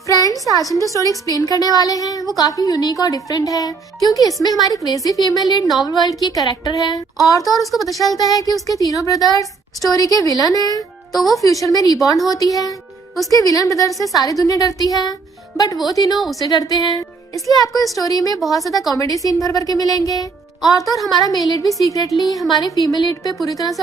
Friends, आज हम जो स्टोरी एक्सप्लेन करने वाले हैं वो काफी यूनिक और डिफरेंट है, क्योंकि इसमें हमारी crazy female lead novel world की कैरेक्टर है। और तो और उसको पता चलता है कि उसके तीनों ब्रदर्स स्टोरी के विलन हैं, तो वो फ्यूचर में रिबॉर्न होती है। उसके विलन ब्रदर से सारी दुनिया डरती है, बट वो तीनों उसे डरते हैं। इसलिए आपको इस स्टोरी में बहुत ज्यादा कॉमेडी सीन भर भर के मिलेंगे। और तो और हमारा मेल लीड भी सीक्रेटली हमारी फीमेल लीड पे पूरी तरह से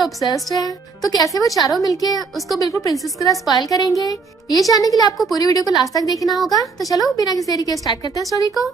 ऑब्सेस्ड है। तो कैसे वो चारों मिलके उसको बिल्कुल प्रिंसेस की तरह स्पॉइल करेंगे, ये जानने के लिए आपको पूरी वीडियो को लास्ट तक देखना होगा। तो चलो बिना किसी देरी के स्टार्ट करते हैं स्टोरी को।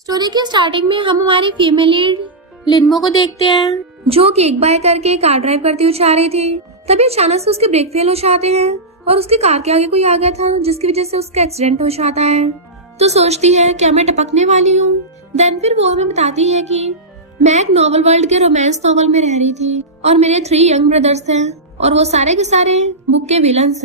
स्टोरी की स्टार्टिंग में हम हमारी फीमेल लीड लिनमो को देखते हैं, जो केक बाय करके कार ड्राइव करती हुई जा रही थी। तभी अचानक से उसके ब्रेक फेल हो जाते हैं और उसकी कार के आगे कोई आ गया था, जिसकी वजह से उसका एक्सीडेंट हो जाता है। तो सोचती है क्या मैं टपकने वाली हूँ। देन फिर वो हमें बताती है कि मैं एक नॉवल वर्ल्ड के रोमांस नॉवल में रह रही थी और मेरे 3 यंग ब्रदर्स हैं और वो सारे के सारे बुक के विलन्स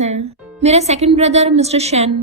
हैं। मेरा सेकंड ब्रदर मिस्टर शेन,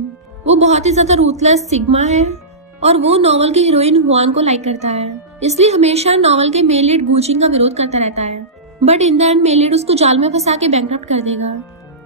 वो बहुत ही ज्यादा रूथलेस सिग्मा है और वो नॉवल की हीरोइन हुआन को लाइक करता है, इसलिए हमेशा नॉवल के मेल लीड गूचिंग का विरोध करता रहता है। But in the end male lead उसको जाल में फंसा के बैंकरप्ट कर देगा।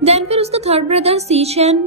देन फिर उसका थर्ड ब्रदर सी चेन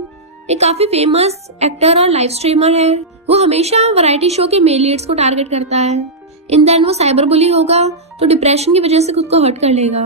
एक काफी फेमस एक्टर और लाइव स्ट्रीमर है। वो हमेशा वैरायटी शो के मेल लीड्स को टारगेट करता है। इन द एंड वो साइबर बुली होगा तो डिप्रेशन की वजह से खुद को हर्ट कर लेगा।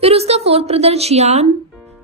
फिर उसका फोर्थ ब्रदर जियान,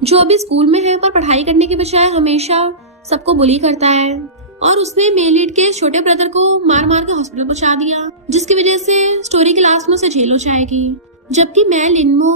जो अभी स्कूल में है पर पढ़ाई करने के बजाय हमेशा सबको बुली करता है और उसने मेल लीड के छोटे ब्रदर को मार मार के हॉस्पिटल पहुंचा दिया, जिसकी वजह से स्टोरी के लास्ट में उसे जेल हो जाएगी। जबकि मैं लिनमो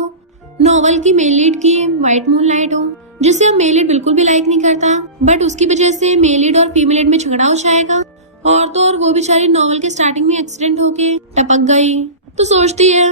नॉवल की मेल लीड की व्हाइट मूनलाइट हूँ, जिसे अब मेल लीड बिल्कुल भी लाइक नहीं करता, बट उसकी वजह से मेल लीड और फीमेल लीड में झगड़ा हो जाएगा। और तो और वो बेचारी नॉवल के स्टार्टिंग में एक्सीडेंट होके टपक गई। तो सोचती है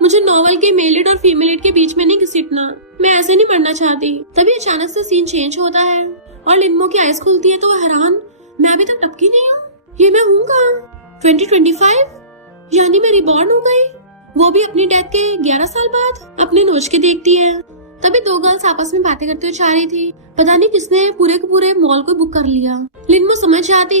मुझे नॉवल के मेल लीड और फीमेल लीड के बीच में नहीं घसीटना, मैं ऐसे नहीं मरना चाहती। तभी अचानक से सीन चेंज होता है और लिनमो की आइज खुलती है तो वो हैरान, मैं अभी तक टपकी नहीं हूँ, ये मैं हूँ कहाँ? 2025 यानी मैं रिबॉर्न हो गई, वो भी अपनी डेथ के 11 साल बाद। अपने नोच के देखती है, तभी 2 गर्ल्स आपस में बातें करते हुए जा रही थी। पता नहीं किसने पूरे के पूरे मॉल को बुक कर लिया। लिनमो समझ जाती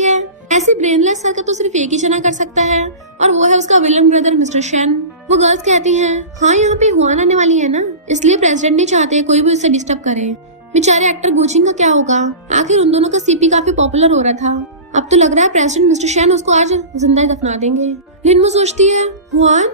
है ऐसी ब्रेनलेस हरकत तो सिर्फ एक ही जना कर सकता है और वो है उसका विलन ब्रदर मिस्टर शेन। वो गर्ल्स कहती हैं हाँ यहाँ पे हुआन आने वाली है ना, इसलिए प्रेसिडेंट नहीं चाहते कोई भी उसे डिस्टर्ब करे। बेचारे एक्टर गूचिंग का क्या होगा, आखिर उन दोनों का सीपी काफी पॉपुलर हो रहा था। अब तो लग रहा है प्रेसिडेंट मिस्टर शेन उसको आज जिंदा ही दफना देंगे। लिनमो सोचती है हुआन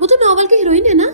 वो तो नॉवल की हीरोइन है ना,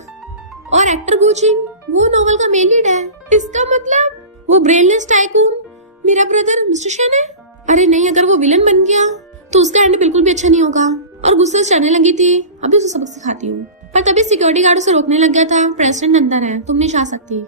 और एक्टर गूचिंग वो नॉवल का मेन लीड है। इसका मतलब वो ब्रेनलेस टाइकून मेरा ब्रदर मिस्टर शेन है। अरे नहीं, अगर वो विलन बन गया तो उसका एंड बिल्कुल भी अच्छा नहीं होगा। और गुस्से से जाने लगी थी, अभी उसे सबक सिखाती हूँ। पर तभी सिक्योरिटी गार्ड उसे रोकने लग गया था, प्रेसिडेंट अंदर है, तुम नहीं जा सकती।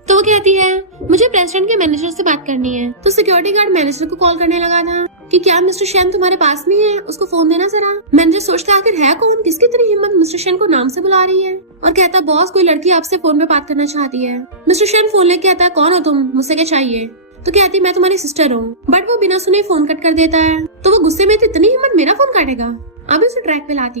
तो वो कहती है मुझे प्रेसिडेंट के मैनेजर से बात करनी है। तो सिक्योरिटी गार्ड मैनेजर को कॉल करने लगा था कि क्या मिस्टर शेन तुम्हारे पास में है, उसको फोन देना जरा। मैनेजर सोचता आखिर है कौन, किसकी इतनी हिम्मत मिस्टर शेन को नाम से बुला रही है, और कहता बॉस कोई लड़की आपसे फोन पे बात करना चाहती है। मिस्टर शेन फोन लेके कहता है कौन हो तुम, मुझसे क्या चाहिए? तो कहती मैं तुम्हारी सिस्टर हूँ, बट वो बिना सुने फोन कट कर देता है। तो वो गुस्से में इतनी हिम्मत मेरा फोन काटेगा, अभी उसे ट्रैक पे लाती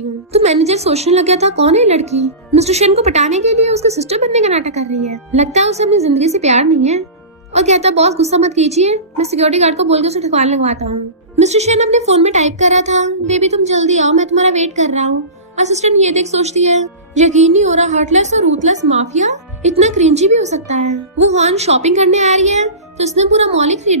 हूँ। तो मैनेजर सोचने लग गया था कौन है लड़की, मिस्टर शेन को पटाने के लिए उसके सिस्टर बनने का नाटक कर रही है, लगता है उसे अपनी जिंदगी से प्यार नहीं है। और कहता बॉस गुस्सा मत कीजिए, मैं सिक्योरिटी गार्ड को बोल के उसे ठिकाने लगवाता हूँ। मिस्टर शेन अपने फोन में टाइप कर रहा था बेबी तुम जल्दी आओ, मैं तुम्हारा वेट कर रहा हूँ। असिस्टेंट ये देख सोचती है यकीन नहीं हो रहा, हर्टलेस और रूथलेस माफिया इतना क्रिंजी भी हो सकता है। वो हुआन शॉपिंग करने आ रही है तो इसने पूरा मॉल ही खरीद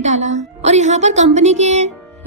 डाला, और यहाँ पर कंपनी के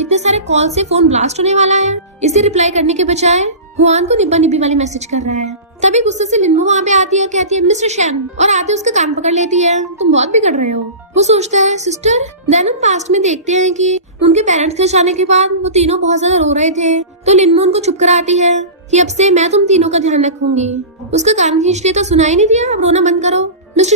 इतने सारे कॉल से फोन ब्लास्ट होने वाला है। इसे रिप्लाई करने के बजाय हुआन को निब्बा निब्बी वाली मैसेज कर रहा है। तभी गुस्से से लिनमो वहाँ पे आती है, कहती है मिस्टर शेन, और आते उसका कान पकड़ लेती है, तुम बहुत बिगड़ रहे हो। वो सोचता है सिस्टर। देन हम पास्ट में देखते हैं कि उनके पेरेंट्स के जाने के बाद वो तीनों बहुत ज्यादा रो रहे थे, तो लिनमो उनको चुप कराती है कि अब से मैं तुम तीनों का ध्यान रखूंगी। उसका कान खींच लिया तो सुनाई नहीं दिया, अब रोना बंद करो। मिस्टर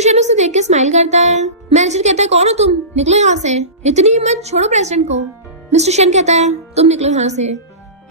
शेन उसे देख के स्माइल करता है। मैनेजर कहता है कौन हो तुम, निकलो यहाँ से, इतनी हिम्मत, छोड़ो प्रेसिडेंट को। मिस्टर शेन कहता है तुम निकलो यहाँ से।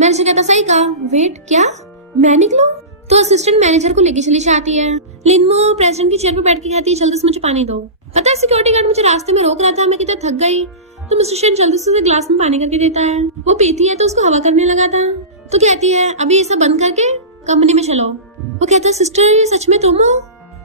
मैनेजर कहता सही कहा, वेट क्या मैं निकलूं? तो असिस्टेंट मैनेजर को लेके चली जाती है। लिनमो प्रेसिडेंट की चेयर पर बैठ के कहती है जल्दी से मुझे पानी दो। पता है सिक्योरिटी गार्ड मुझे रास्ते में रोक रहा था, मैं कितना थक गई। तो मिस्टर शेन जल्दी से उसे ग्लास में पानी करके देता है। वो पीती है तो उसको हवा करने लगा था। तो कहती है अभी ये सब बंद करके कंपनी में चलो। वो कहता है सिस्टर ये सच में तुम हो?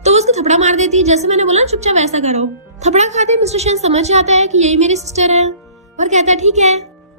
तो वो उसको थपड़ा मार देती है, जैसे मैंने बोला चुपचाप वैसा करो। थपड़ा खाते मिस्टर शेन समझ जाता है कि यही मेरी सिस्टर है और कहता है ठीक है,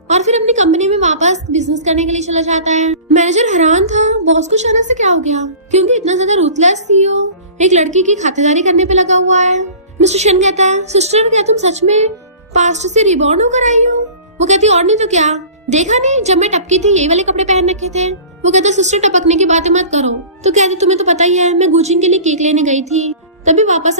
और फिर अपनी कंपनी में वापस बिजनेस करने के लिए चला जाता है। मैनेजर हैरान था बॉस को अचानक से क्या हो गया, क्योंकि इतना ज्यादा रूथलेस सीईओ एक लड़की की खातिरदारी करने पे लगा हुआ है। मिस्टर शेन कहता है सिस्टर क्या तुम सच में पास्ट से रिबॉर्न होकर आई हो? वो कहती और नहीं तो क्या, देखा नहीं जब मैं टपकी थी यही वाले कपड़े पहन रखे थे। वो कहता सिस्टर टपकने की बातें मत करो। तो कहती तुम्हें तो पता ही है मैं गुजिन के लिए केक लेने गई थी, तभी वापस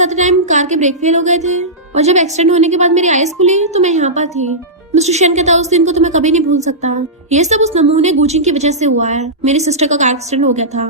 आते टाइम कार के ब्रेक फेल हो गए थे और जब एक्सीडेंट होने के बाद मेरी आईज खुली तो मैं यहाँ पर थी। मिस्टर शेन कहता उस दिन को तो मैं कभी नहीं भूल सकता, ये सब उस नमूने गुजिन की वजह से हुआ है, मेरी सिस्टर का कार एक्सीडेंट हो गया था।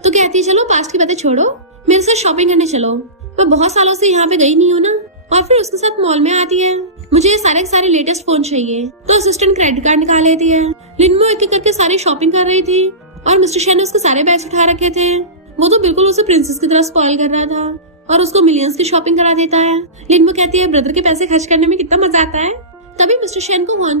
तो कहती चलो पास्ट की बातें छोड़ो, मेरे साथ शॉपिंग करने चलो, मैं बहुत सालों से यहाँ पे गई नहीं हूँ ना। और फिर उसके साथ मॉल में आती है, मुझे ये सारे के सारे लेटेस्ट फोन चाहिए। तो असिस्टेंट क्रेडिट कार्ड निकाल लेती है। लिनमो एक एक करके सारी शॉपिंग कर रही थी और मिस्टर शेन ने उसके सारे बैग्स उठा रखे थे। वो तो बिल्कुल उसे प्रिंसेस की तरह स्पॉइल कर रहा था और उसको मिलियंस की शॉपिंग करा देता है। लिनमो कहती है ब्रदर के पैसे खर्च करने में कितना मजा आता है। तभी मिस्टर शेन को हुआन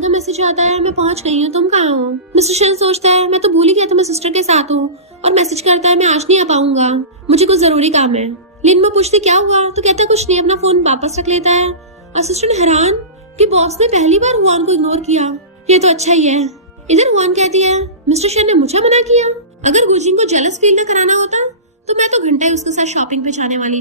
का मैसेज आता है, मैं पहुंच गई हूँ, तुम कहाँ हो। मिस्टर शेन सोचता है मैं तो भूल ही गया था मैं सिस्टर के साथ हूँ, और मैसेज करता है मैं आज नहीं आ पाऊंगा, मुझे कुछ जरूरी काम है। लिनमो पूछती क्या हुआ, तो कहता है कुछ नहीं, अपना फोन वापस रख लेता है। असिस्टेंट हैरान कि बॉस ने पहली बार हुआन को इग्नोर किया, ये तो अच्छा ही है। इधर हुआन कहती है मिस्टर शेन ने मुझे मना किया, अगर गुजिन को जेलस फील न कराना होता तो मैं तो घंटा ही उसके साथ शॉपिंग पे जाने वाली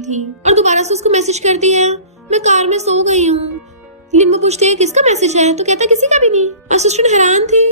थी। और दोबारा से उसको मैसेज करती है मैं कार में सो गई हूँ। लिनमो पूछती है किसका मैसेज है, तो कहता किसी का भी नहीं। असिस्टेंट हैरान थी,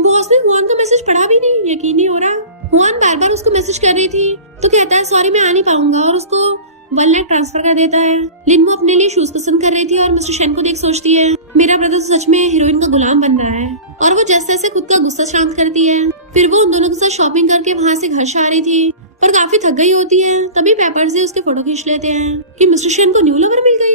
बॉस ने हुआन का मैसेज पढ़ा भी नहीं, यकीन नहीं हो रहा। हुआन बार बार उसको मैसेज कर रही थी, तो कहता है सॉरी मैं आ नहीं पाऊंगा और उसको 1 लाख ट्रांसफर कर देता है। लिनमो अपने लिए शूज पसंद कर रही थी और मिस्टर शेन को देख सोचती है मेरा ब्रदर सच में हीरोइन का गुलाम बन रहा है। और वो जैसे जैसे खुद का गुस्सा शांत करती है। फिर वो उन दोनों के साथ शॉपिंग करके वहाँ से घर से आ रही थी और काफी थक गई होती है। तभी पेपर से उसके फोटो खींच लेते हैं कि मिस्टर शेन को न्यू लवर मिल गई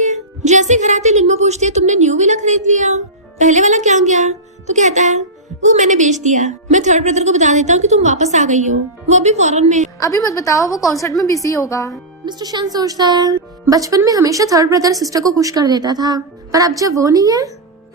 है। जैसे घर आते लिनमो पूछती है तुमने न्यू विला खरीद लिया, पहले वाला क्या गया। तो कहता है वो मैंने बेच दिया, मैं थर्ड ब्रदर को बता देता हूँ कि तुम वापस आ गई हो, वो भी फॉरेन में, अभी मत बताओ, वो कॉन्सर्ट में बिजी होगा। मिस्टर शेन सोचता है बचपन में हमेशा थर्ड ब्रदर सिस्टर को खुश कर देता था, पर अब जब वो नहीं है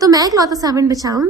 तो मैं इकलौता सर्वेंट बचाऊं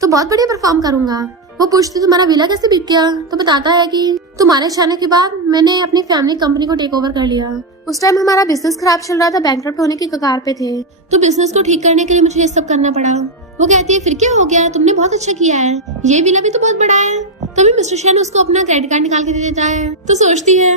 तो बहुत बढ़िया परफॉर्म करूंगा। वो पूछती तुम्हारा विला कैसे बिक गया, तो बताता है कि तुम्हारे जाने के बाद मैंने अपनी फैमिली कंपनी को टेक ओवर कर लिया। उस टाइम हमारा बिजनेस खराब चल रहा था, बैंकरप्ट होने की कगार पे थे, तो बिजनेस को ठीक करने के लिए मुझे ये सब करना पड़ा। वो कहती है फिर क्या हो गया, तुमने बहुत अच्छा किया है, ये विला भी तो बहुत बड़ा है। तभी मिस्टर शेन उसको अपना क्रेडिट कार्ड निकाल के दे देता है। तो सोचती है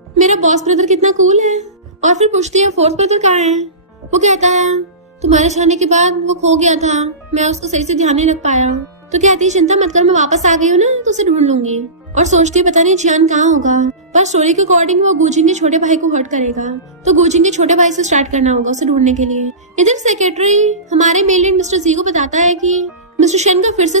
मेरा बॉस ब्रदर कितना कूल है। और फिर पूछती है फोर्थ ब्रदर कहाँ है। वो कहता है तुम्हारे जाने के बाद वो खो गया था, मैं उसको सही से ध्यान नहीं रख पाया। तो कहती है चिंता मत कर, मैं वापस आ गई हूँ ना तो उसे ढूंढ लूंगी। और सोचती है पता नहीं जियान कहाँ होगा, पर स्टोरी के अकॉर्डिंग वो गुजिन के छोटे भाई को हर्ट करेगा, तो गुजिन के छोटे भाई से स्टार्ट करना होगा उसे ढूंढने के लिए। इधर सेक्रेटरी हमारे मेल लीड मिस्टर जी को बताता है कि मिस्टर शेन का फिर से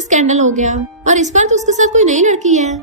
स्कैंडल हो गया और इस बार तो उसके साथ कोई नई लड़की है।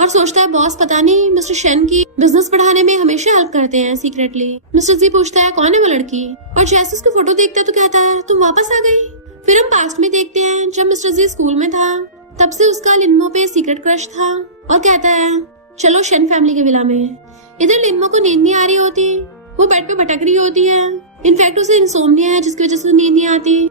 और सोचता है बॉस पता नहीं मिस्टर शेन की बिजनेस बढ़ाने में हमेशा हेल्प करते हैं सीक्रेटली। मिस्टर जी पूछता है कौन है वो लड़की, और जैसे उसकी फोटो देखता है तो कहता है तुम वापस आ गई। फिर हम पास्ट में देखते हैं जब मिस्टर जी स्कूल में था, तब से उसका लिनमो पे सीक्रेट क्रश था और कहता है चलो शेन फैमिली के विला में। इधर लिनमो को नींद नहीं आ रही होती, वो बेड पे भटक रही होती है, इनफैक्ट उसे इंसोम्निया है जिसकी वजह से नींद नहीं आती।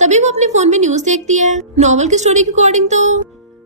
तभी वो अपने फोन में न्यूज देखती है। नॉवल की स्टोरी के अकॉर्डिंग तो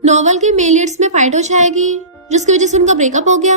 नॉवल की मेल लीड्स में फाइट हो जाएगी जिसकी वजह से उनका ब्रेकअप हो गया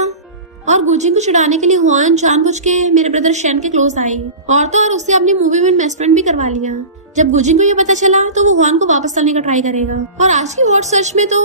और गुजिन को छुड़ाने के लिए हुआन जानबूझ के मेरे ब्रदर शेन के क्लोज आई और तो और उससे अपनी मूवी में इन्वेस्टमेंट भी करवा लिया। जब गुजिन को ये पता चला तो वो हुआन को वापस लाने का ट्राई करेगा। और आज की हॉट सर्च में तो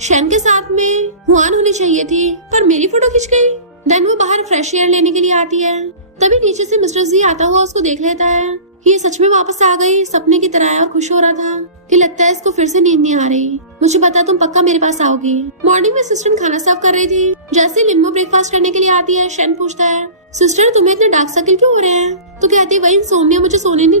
शेन के साथ में हुआन होनी चाहिए थी, पर मेरी फोटो खिंच गई। देन वो बाहर फ्रेश एयर लेने के लिए आती है। तभी नीचे से मिस्टर जी आता हुआ उसको देख लेता है कि ये सच में वापस आ गई सपने की तरह है, और खुश हो रहा था कि लगता है इसको फिर से नींद नहीं आ रही, मुझे पता तुम पक्का मेरे पास आओगी। मॉर्निंग में असिस्टेंट खाना सर्व कर रही थी। जैसे लिनमो ब्रेकफास्ट करने के लिए आती है, शेन पूछता है सिस्टर तुम्हें इतने डार्क सर्कल क्यों हो रहे हैं। तो कहती है वही इंसोम्निया मुझे सोने नहीं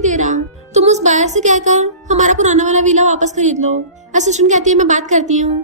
दे रहा, तुम उस बायर से कहकर हमारा पुराना वाला विला वापस खरीद लो। असिस्टेंट कहती है मैं बात करती हूँ,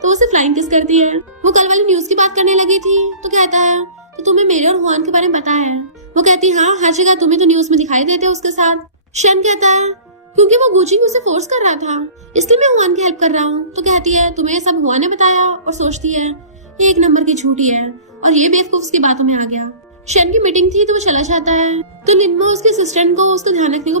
तो उसे फ्लाइंग किस करती है। वो कल वाली न्यूज की बात करने लगी थी, तो कहता है तो तुम्हें मेरे और हुआन के बारे में पता है। वो कहती है हाँ, हर जगह तुम्हें तो न्यूज में दिखाई देते उसके साथ। शेन कहता है क्योंकि वो गुजिन उसे फोर्स कर रहा था इसलिए मैं हुआन की हेल्प कर रहा हूँ। तो कहती है तुम्हें ये सब हुआन ने बताया, और सोचती है ये एक नंबर की झूठी है और ये बेवकूफ उसकी बातों में आ गया। शेन की मीटिंग थी तो वो चला जाता है। तो लिनमो उसके असिस्टेंट को उसका ध्यान रखने को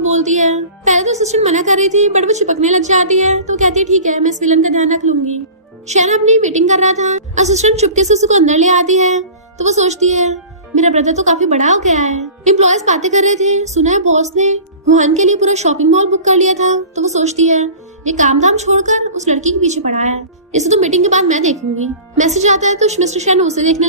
बोलती है। पहले तो असिस्टेंट मना कर रही थी बट वो चिपकने लग जाती है, तो कहती है ठीक है मैं इस विलन का ध्यान रख लूंगी। शेन अपनी मीटिंग कर रहा था, असिस्टेंट चुपके से उसको अंदर ले आती है। तो वो सोचती है मेरा ब्रदर तो काफी बड़ा हो गया है। एम्प्लॉयज बातें कर रहे थे, सुना है बॉस ने हुआन के लिए पूरा शॉपिंग मॉल बुक कर लिया था। तो वो सोचती है ये काम धाम छोड़कर उस लड़की के पीछे पड़ा है, इसे तो मीटिंग के बाद मैं देखूंगी। मैसेज आता है तो मिस्टर शेन उसे देखने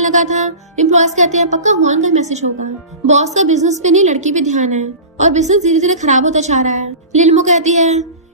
लगा था। एम्प्लॉयज कहते हैं पक्का हुआन का मैसेज होगा, बॉस का बिजनेस पे नहीं लड़की पे ध्यान है और बिजनेस धीरे धीरे खराब होता जा रहा है। लिनमो कहती है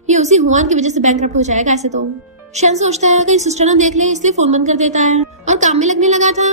ये उसी हुआन की वजह से बैंकरप्ट हो जाएगा ऐसे तो। शन सोचता है कहीं सिस्टर ना देख ले, इसलिए फोन बंद कर देता है और काम में लगने लगा था।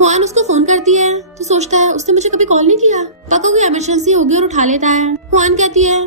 हुआन उसको फोन करती है तो सोचता है उसने मुझे कभी कॉल नहीं किया, पक्का कोई इमरजेंसी होगी और उठा लेता है। हुआन कहती है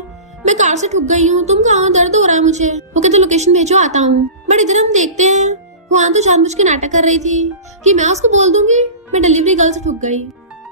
मैं कार से ठुक गई हूँ, तुम कहाँ हो, दर्द हो रहा है मुझे। वो कहते लोकेशन भेजो, आता हूँ। बट इधर हम देखते हैं हुआन तो जानबूझ के नाटक कर रही थी कि मैं उसको बोल दूंगी मैं डिलीवरी गर्ल से ठुक गई।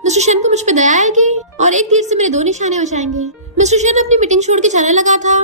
मिस्टर शन को मुझ पे दया आएगी और एक तीर से मेरे 2 निशाने हो जाएंगे। मिस्टर शन अपनी मीटिंग छोड़ के जाने लगा था,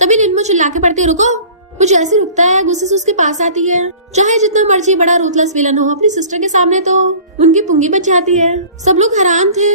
तभी लिनमो चिल्ला के पड़ती रुको। वो जैसे रुकता है गुस्से से उसके पास आती है। चाहे जितना मर्जी बड़ा रूथलेस विलन हो, अपनी सिस्टर के सामने तो उनकी पुंगी बच जाती है। सब लोग हैरान थे,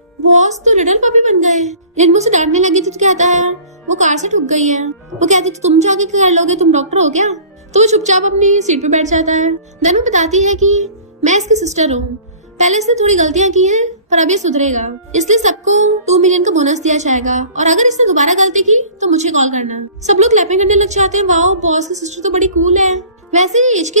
बॉस तो लिटिल पपी बन गए। लिनमो से डांटने लगी थी तो कहता है वो कार से ठुक गई है। वो कहती तो तुम जाके कर लोगे, तुम डॉक्टर हो क्या? तो वो चुपचाप अपनी सीट पे बैठ जाता है। देन वो बताती है कि मैं इसकी सिस्टर हूँ, पहले इसने थोड़ी गलतियां की हैं पर अब ये सुधरेगा, इसलिए सबको 2 मिलियन का बोनस दिया जाएगा और अगर इसने दोबारा गलती की तो मुझे कॉल करना। सब लोग क्लैपिंग करने लग जाते हैं। वाओ, बॉस की सिस्टर तो बड़ी कूल है। वैसे एज के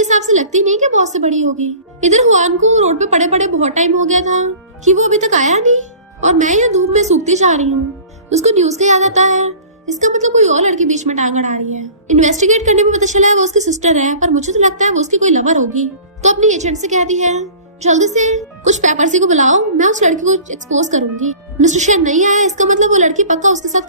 हिसाब से लगती नहीं कि बॉस से बड़ी होगी। इधर हुआन को रोड पे पड़े पड़े बहुत टाइम हो गया था कि वो अभी तक आया नहीं और मैं यहाँ धूप में सूखती जा रही हूँ। उसको न्यूज का याद आता है, इसका मतलब कोई और लड़की बीच में टांग अड़ा रही है। इन्वेस्टिगेट करने में पता चला है वो उसकी सिस्टर है, पर मुझे तो लगता है वो उसकी कोई लवर होगी। तो अपनी एजेंट से कहती है जल्दी से कुछ पेपर्सी को बुलाओ, मैं उस लड़की को एक्सपोज करूंगी। मिस्टर शेन नहीं आया, इसका मतलब वो लड़की पक्का उसके साथ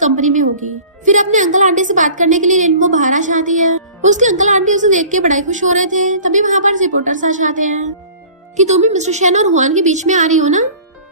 कंपनी में होगी। फिर अपने अंकल आंटी से बात करने के लिए लिनमो बाहर आ जाती है। उसके अंकल आंटी उसे देख के बड़ा खुश हो रहे थे। तभी वहाँ पर रिपोर्टर्स आ जाते हैं कि तुम भी मिस्टर शेन और हुआन के बीच में आ रही हो ना,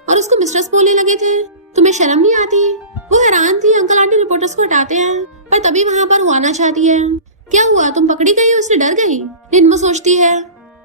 और उसको मिस्ट्रेस बोलने लगे थे, तुम्हें शर्म नहीं आती? वो हैरान थी। अंकल आंटी रिपोर्टर्स को हटाते हैं, पर तभी वहाँ पर हुआन आ जाती है। क्या हुआ, तुम पकड़ी गई? उसने डर गई। लिनमो सोचती है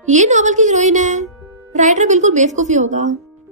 ये नॉवल की हीरोइन है, राइटर बिल्कुल बेवकूफी होगा,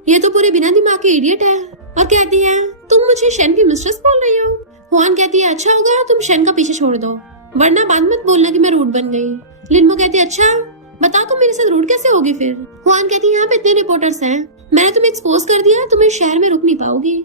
ये तो पूरे बिना दिमाग के इडियट है। और कहती है तुम मुझे शेन की मिस्ट्रेस बोल रही हो? हुआन कहती है अच्छा होगा तुम शेन का पीछे छोड़ दो, वरना बाद मत बोलना कि मैं रूड बन गई। लिनमो कहती है अच्छा बताओ तुम मेरे साथ रूड कैसे होगी फिर? हुआन कहती है यहाँ पे इतने रिपोर्टर्स हैं, मैंने तुम्हें एक्सपोज कर दिया, तुम इस शहर में रुक नहीं पाओगी।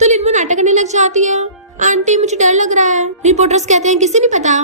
तो लिनमो नाटक करने लग जाती है, आंटी मुझे डर लग रहा है। रिपोर्टर्स कहते हैं किसे नहीं पता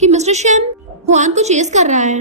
कि मिस्टर शेन हुआन को चेस कर रहा है,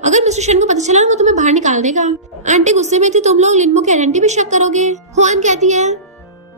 अगर मिस्टर शेन को पता चला वो तुम्हें बाहर निकाल देगा। आंटी गुस्से में थी, तुम लोग लिनमो की आइडेंटिटी पे शक करोगे। हुआन कहती है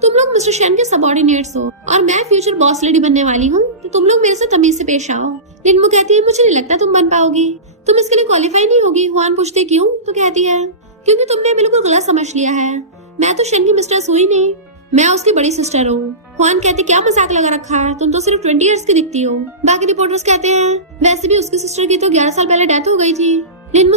तुम लोग मिस्टर शेन के सबऑर्डिनेट्स हो और मैं फ्यूचर बॉस लेडी बनने वाली हूँ, तो तुम लोग मेरे से तमीज से पेश आओ। लिनमो कहती है मुझे नहीं लगता तुम बन पाओगी, तुम इसके लिए क्वालिफाई नहीं होगी। हुआन पूछते क्यों? तो कहती है क्योंकि तुमने बिल्कुल गलत समझ लिया है, मैं तो शेन की मिस्ट्रेस हुई नहीं, मैं उसकी बड़ी सिस्टर हूँ। हुआन कहती क्या मजाक लगा रखा है, तुम तो सिर्फ 20 इयर्स की दिखती हो। बाकी रिपोर्टर्स कहते हैं वैसे भी उसकी सिस्टर की तो 11 साल पहले डेथ हो गई थी। लिनमो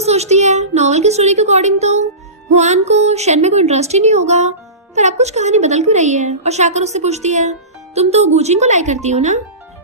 सोचती है नॉवल की स्टोरी के अकॉर्डिंग तो हुआन को शेन में कोई इंटरेस्ट ही नहीं होगा, पर अब कुछ कहानी बदल क्यों रही है? और शाकर उससे पूछती है तुम तो गुजिंग को लाइक करती हो ना?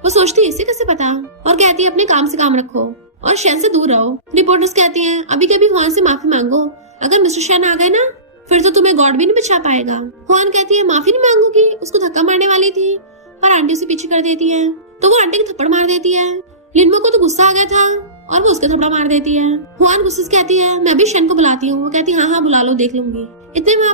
वो सोचती है इसे कैसे पता, और कहती है अपने काम से काम रखो और शेन से दूर रहो। रिपोर्टर्स कहती हैं अभी कभी हुआन से माफी मांगो, अगर मिस्टर शेन आ गए ना फिर तो तुम्हें गॉड भी नहीं बचा पाएगा। हुआन कहती है माफी नहीं मांगूंगी, उसको धक्का मारने वाली थी पर आंटी उसे पीछे कर देती है, तो वो आंटी को थप्पड़ मार देती है। लिनमो को तो गुस्सा आ गया था और वो उसके थप्पड़ मार देती है। हुआन गुस्से से कहती है मैं भी शेन को बुलाती हूँ। वो कहती है हाँ बुला लो, देख लूंगी। इतने वहाँ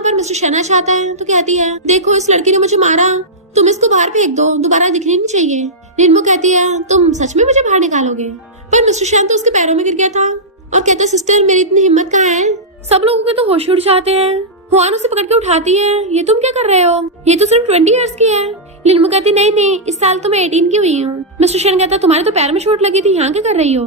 पर मिस्टर शेन आ जाता है तो कहती है देखो इस लड़की ने मुझे मारा, तुम इसको बाहर फेंक दो, दोबारा दिखनी नहीं चाहिए। लिनमो कहती है तुम सच में मुझे बाहर निकालोगे? पर मिस्टर शेन तो उसके पैरों में गिर गया था और कहता सिस्टर मेरी इतनी हिम्मत कहाँ है? सब लोगों के तो होश उड़ जाते हैं। हुआन उसे पकड़ के उठाती है, ये तुम क्या कर रहे हो, ये तो सिर्फ 20 इयर्स की है। लिनमो कहती नहीं इस साल तो मैं 18 की हुई हूँ। मिस्टर शेन कहता तुम्हारे तो पैर में चोट लगी थी, यहाँ क्या कर रही हो?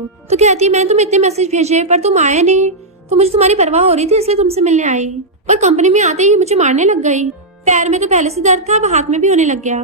तो कहती है मैंने तुम्हें इतने मैसेज भेजे पर तुम आए नहीं, तो मुझे तुम्हारी परवाह हो रही थी इसलिए तुमसे मिलने आई, पर कंपनी में आते ही मुझे मारने लग गई। पैर में तो पहले से दर्द था, अब हाथ में भी होने लग गया।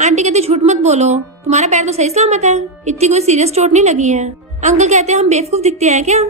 आंटी कहती झूठ मत बोलो, तुम्हारा पैर तो सही सलामत है, इतनी कोई सीरियस चोट नहीं लगी है। अंकल कहते हैं हम बेवकूफ दिखते हैं क्या?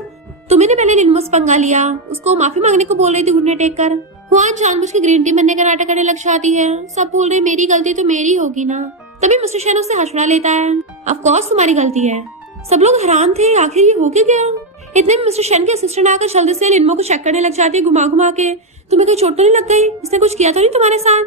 तुम्हें पहले लिनमो से पंगा लिया, उसको माफी मांगने को बोल रही थी घुटने टेक कर। हुआन जानबूझ के ग्रीन टी बनने का नाटक करने लग जाती है। सब बोल रहे मेरी गलती तो मेरी होगी ना। तभी मिस्टर शेन उससे हंसड़ा लेता है, ऑफ कोर्स तुम्हारी गलती है। सब लोग हैरान थे आखिर ये हो क्या गया। इतने में मिस्टर शेन के असिस्टेंट आकर जल्दी से लिनमो को चेक करने लग जाती है घुमा घुमा के, तुम्हें कोई चोट तो नहीं लग गई, इसने कुछ किया तो नहीं तुम्हारे साथ?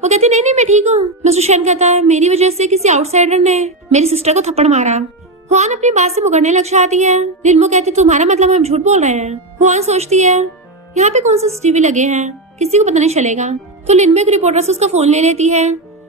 वो कहती नहीं मैं ठीक हूँ। मिस्टर शेन कहता है मेरी वजह से किसी आउटसाइडर ने मेरी सिस्टर को थप्पड़ मारा। हुआन अपनी बात से मुकरने लग जाती है। लिनमो कहती तुम्हारा मतलब हम झूठ बोल रहे हैं। हुआन सोचती है यहाँ पे कौन से सीसीटीवी लगे हैं, किसी को पता नहीं चलेगा। तो लिनमो एक रिपोर्टर से उसका फोन ले लेती है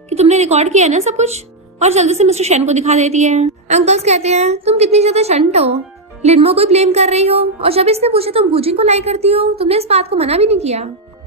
कि तुमने रिकॉर्ड किया ना सब कुछ, और जल्दी से मिस्टर शेन को दिखा देती है। अंकल्स कहते हैं तुम कितनी ज्यादा शंट हो, लिनमो को ब्लेम कर रही हो, और जब इसने पूछा तुम गुजिंग को लाइक करती हो, तुमने इस बात को मना भी नहीं किया।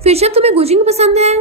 फिर जब तुम्हें गुजिंग पसंद है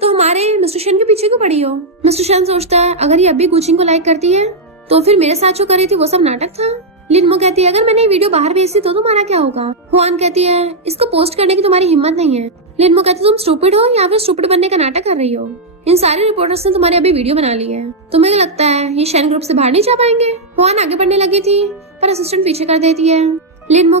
तो हमारे मिस्टर शेन के पीछे क्यों पड़ी हो? मिस्टर शेन सोचता है अगर ये अभी गुजिंग को लाइक करती है तो फिर मेरे साथ जो कर रही थी वो सब नाटक था। लिनमो कहती है अगर मैंने ये वीडियो बाहर भेज दी तो तुम्हारा क्या होगा। हुआन कहती है इसको पोस्ट करने की तुम्हारी हिम्मत नहीं है। लिनमो कहती है तुम स्टूपिड हो या फिर स्टूपिड बनने का नाटक कर रही हो। इन सारे रिपोर्टर्स ने तुम्हारी अभी वीडियो बना ली है। तुम्हें लगता है ये शेन ग्रुप से बाहर नहीं जा पाएंगे। हुआन आगे बढ़ने लगी थी पर असिस्टेंट पीछे कर देती है। लिनमो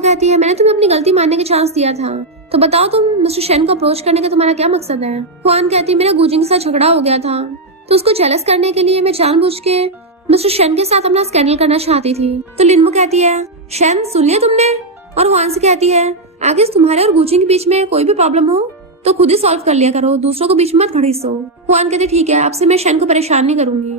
कहती है मैंने तुम्हें अपनी गलती मानने का चांस दिया था, तो बताओ तुम मिस्टर शेन को अप्रोच करने का तुम्हारा क्या मकसद है। हुआन कहती है मेरा गुजिंग के साथ झगड़ा हो गया था, तो उसको जेलस करने के लिए मैं जानबूझ के मिस्टर शेन के साथ अपना स्कैंडल करना चाहती थी। तो लिनमो कहती है शेन सुन लिया तुमने। और हुआन से कहती है आगे तुम्हारे और गुजिंग के बीच में कोई भी प्रॉब्लम हो तो खुद ही सॉल्व कर लिया करो, दूसरों को बीच में मत घड़ीसो। हुआन कहते ठीक है, अब से मैं शेन को परेशान नहीं करूंगी।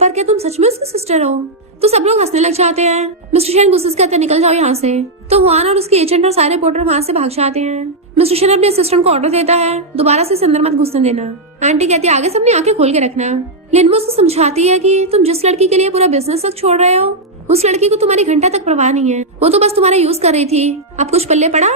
पर क्या तुम सच में उसकी सिस्टर हो। तो सब लोग हंसने लग जाते हैं। मिस्टर शेन गुस्से से कहते निकल जाओ यहाँ से। तो हुआन और उसके एजेंट और सारे रिपोर्टर वहाँ से भाग जाते हैं। मिस्टर शेन अपने असिस्टेंट को ऑर्डर देता है दोबारा से अंदर मत घुसने देना। आंटी कहती है आगे से अपनी आंखें खोल के रखना। लिनमो उसको समझाती है कि तुम जिस लड़की के लिए पूरा बिजनेस तक छोड़ रहे हो उस लड़की को तुम्हारी घंटा तक परवाह नहीं है, वो तो बस तुम्हारा यूज कर रही थी। अब कुछ पल्ले पड़ा,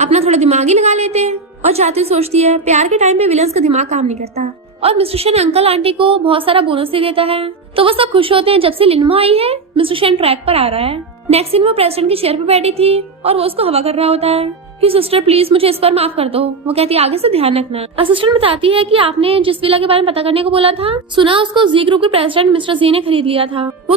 अपना थोड़ा दिमाग ही लगा लेते। और जाते सोचती है प्यार के टाइम में विलन्स का दिमाग काम नहीं करता। और मिस्टर शेन अंकल आंटी को बहुत सारा बोनस दे देता है। तो वो सब खुश होते हैं। जब से लिनमो आई है मिस्टर शेन ट्रैक पर आ रहा है। नेक्स्ट सीन वो प्रेसिडेंट की चेयर पर बैठी थी और वो उसको हवा कर रहा होता है कि सिस्टर प्लीज मुझे इस पर माफ कर दो। वो कहती है आगे से ध्यान रखना। असिस्टेंट बताती है कि आपने जिस विला के बारे में पता करने को बोला था, सुना उसको जी ग्रुप के प्रेसिडेंट मिस्टर जी ने खरीद लिया था। वो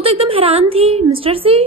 तो एकदम हैरान थी मिस्टर जी।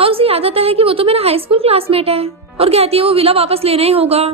और उसे याद आता है कि वो तो मेरा हाई स्कूल क्लासमेट है। और कहती है वो विला वापस लेना ही होगा,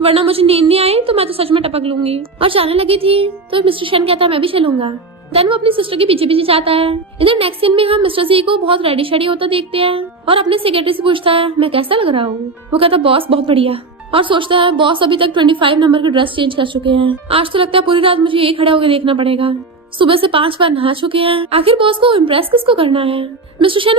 वरना मुझे नींद नहीं आई तो मैं तो सच में टपक लूंगी। और जाने लगी थी तो मिस्टर शेन कहता है मैं भी चलूंगा। देन वो अपनी सिस्टर के पीछे पीछे जाता है। इधर नेक्स्ट सीन में हम मिस्टर जी को बहुत रेडी शेडी होता देखते हैं और अपने सेक्रेटरी से पूछता है मैं कैसा लग रहा हूँ। वो कहता है बॉस बहुत बढ़िया। और सोचता है बॉस अभी तक 25 नंबर की ड्रेस चेंज कर चुके हैं, आज तो लगता है पूरी रात मुझे यही खड़ा होकर देखना पड़ेगा। सुबह से 5 बार नहा चुके हैं, आखिर बॉस को इम्प्रेस किसको करना है। मिस्टर शेन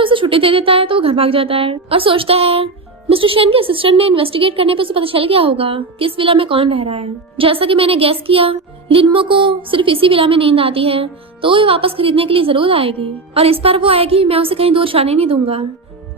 उसे छुट्टी दे देता है तो वो घर भाग जाता है और सोचता है मिस्टर शेन के असिस्टेंट ने इन्वेस्टिगेट करने पे उसे पता चल गया होगा कि इस विला में कौन रह रहा है। जैसा कि मैंने गेस किया लिनमो को सिर्फ इसी विला में नींद आती है, तो वो वापस खरीदने के लिए जरूर आएगी। और इस बार वो आएगी, मैं उसे कहीं दूर जाने नहीं दूंगा।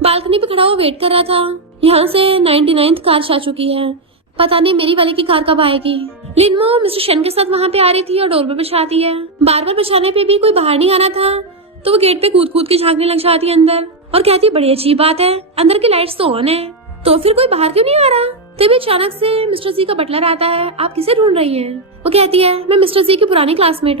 बालकनी पे खड़ा वो वेट कर रहा था। यहाँ से 99th कार आ चुकी है, पता नहीं मेरी वाले की कार कब आएगी। लिनमो मिस्टर शेन के साथ वहाँ पे आ रही थी और डोर पे बचाती है। बार बार बचाने पे भी कोई बाहर नहीं आ रहा था, तो वो गेट पे कूद कूद के झांकने लग जाती है अंदर और कहती है बड़ी अजीब बात है, अंदर की लाइट्स तो ऑन है, तो फिर कोई बाहर क्यों नहीं आ रहा। तभी अचानक से मिस्टर जी का बटलर आता है। आप किसे ढूंढ रही हैं? वो कहती है मैं मिस्टर जी की पुरानी क्लासमेट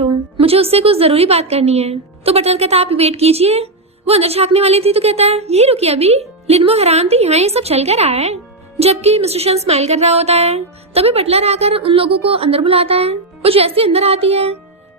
हूँ, मुझे उससे कुछ जरूरी बात करनी है। तो बटलर कहता है आप वेट कीजिए। वो अंदर झांकने वाली थी तो कहता है यही रुकी अभी। लिनमो हैरान थी यहाँ ये सब चल कर रहा है, जबकि मिस्टर शेन स्माइल कर रहा होता है। तभी बटलर आकर उन लोगों को अंदर बुलाता है। वो जैसे अंदर आती है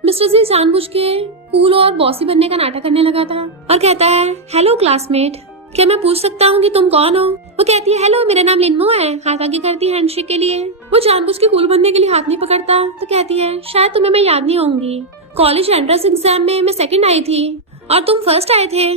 मिस्टर जी जानबूझ के कूल और बॉसी बनने का नाटक करने लगा था और कहता है हेलो क्लासमेट, क्या मैं पूछ सकता हूँ कि तुम कौन हो। वो कहती है हेलो मेरा नाम लिनमो है। हाथ आगे करती है हैंडशेक के लिए। वो जानबूझ के कूल बनने के लिए हाथ नहीं पकड़ता तो कहती है शायद तुम्हें मैं याद नहीं होंगी, कॉलेज एंट्रेंस एग्जाम में मैं सेकंड आई थी और तुम फर्स्ट आए थे।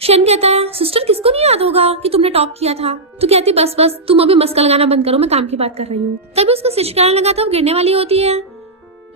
शेन कहता है सिस्टर किसको नहीं याद होगा कि तुमने टॉप किया था। तो कहती बस बस तुम अभी मस्का लगाना बंद करो, मैं काम की बात कर रही हूँ। तभी उसका स्विच कराने लगा था, वो गिरने वाली होती है।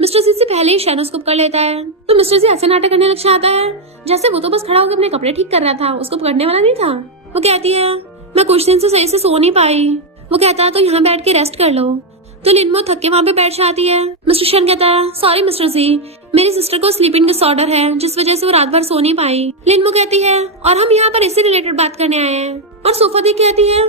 मिस्टर जी से पहले ही शेन उसको पकड़ लेता है। तो मिस्टर जी ऐसे नाटक करने लग जाता है जैसे वो तो बस खड़ा होकर अपने कपड़े ठीक कर रहा था, उसको पकड़ने वाला नहीं था। वो कहती है मैं कुछ दिन से सही से सो नहीं पाई। वो कहता है तो यहाँ बैठ के रेस्ट कर लो। तो लिनमो थक के वहाँ पे बैठ जाती है। मिस्टर शेन कहता है सॉरी मिस्टर जी, मेरी सिस्टर को स्लीपिंग डिसऑर्डर है जिस वजह से वो रात भर सो नहीं पाई। लिनमो कहती है और हम यहाँ पर इससे रिलेटेड बात करने आए हैं। और सोफा देख कहती है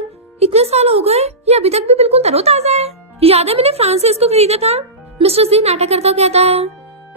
इतने साल हो गए ये अभी तक भी बिल्कुल तरोताजा है, याद है मैंने फ्रांस से इसको खरीदा था। मिस्टर जी नाटक करता कहता है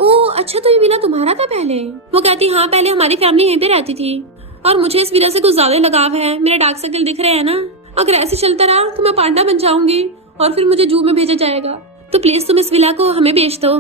ओह अच्छा तो ये विला तुम्हारा था पहले। वो कहती हाँ पहले हमारी फैमिली यहीं पे रहती थी और मुझे इस विला से कुछ ज्यादा लगाव है, मेरे डार्क सर्कल दिख रहे हैं ना, अगर ऐसे चलता रहा तो मैं पांडा बन जाऊंगी और फिर मुझे जू में भेजा जाएगा, तो प्लीज तुम इस विला को हमें बेच दो।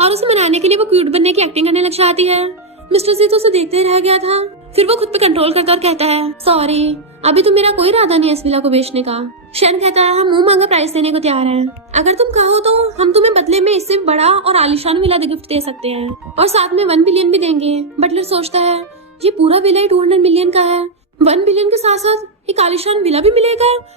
और उसे मनाने के लिए वो क्यूट बनने की एक्टिंग करने लग जाती है। मिस्टर जी तो उसे देखते रह गया था, फिर वो खुद पे कंट्रोल करता और कहता है सॉरी अभी तो मेरा कोई इरादा नहीं है इस विला को बेचने का। शेन कहता है हम मुंह मांगा प्राइस देने को तैयार हैं, अगर तुम कहो तो हम तुम्हें बदले में इससे बड़ा और आलीशान विला गिफ्ट दे सकते हैं और साथ में 1 बिलियन भी देंगे। बटलर सोचता है ये पूरा विला ही 200 मिलियन का है, 1 बिलियन के साथ साथ एक आलीशान विला भी मिलेगा,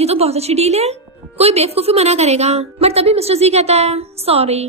ये तो बहुत अच्छी डील है, कोई बेवकूफी मना करेगा। बट तभी मिस्टर जी कहता है सॉरी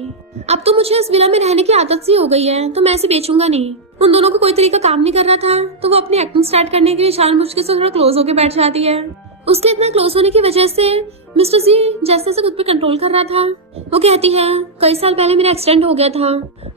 अब तो मुझे इस विला में रहने की आदत सी हो गई है तो मैं इसे बेचूंगा नहीं। उन दोनों को कोई तरीका काम नहीं कर रहा था तो वो अपनी एक्टिंग स्टार्ट करने के लिए जानबूझ के थोड़ा क्लोज होकर बैठ जाती है। उसके इतना क्लोज होने की वजह से मिस्टर जी जैसे जैसे खुद पे कंट्रोल कर रहा था। वो कहती है कई साल पहले मेरा एक्सीडेंट हो गया था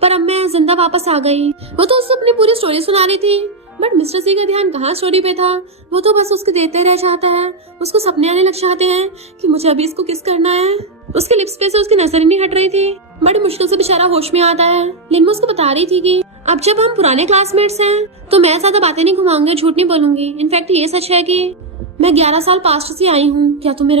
पर अब मैं जिंदा वापस आ गई। वो तो उससे अपनी पूरी स्टोरी सुना रही थी बट मिस्टर सी का ध्यान कहाँ स्टोरी पे था, वो तो बस उसके देते रह जाता है। उसको सपने आने लग जाते हैं कि मुझे अभी इसको किस करना है। उसके लिप्स पे से उसकी नजर ही नहीं हट रही थी। बड़ी मुश्किल से बेचारा होश में आता है। लिनमो उसको बता रही थी कि अब जब हम पुराने क्लासमेट्स हैं तो मैं ज्यादा बातें नहीं घुमाऊंगी, झूठ नहीं बोलूंगी। इनफैक्ट ये सच है कि मैं 11 साल पास्ट से आई हूँ, क्या तुम मेरा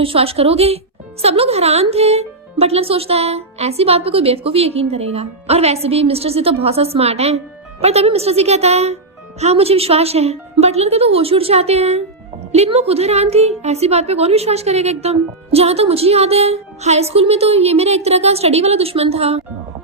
विश्वास करोगे? सब लोग हैरान थे। बटलर सोचता है ऐसी बात पे कोई बेवकूफी यकीन करेगा, और वैसे भी मिस्टर सी तो बहुत स्मार्ट है। पर तभी मिस्टर सी कहता है हाँ मुझे विश्वास है। बटलर के तो होश उड़ जाते हैं। लिनमो खुद हैरान थी, ऐसी बात पे कौन विश्वास करेगा एकदम। जहाँ तो मुझे याद है हाई स्कूल में तो ये मेरा एक तरह का स्टडी वाला दुश्मन था,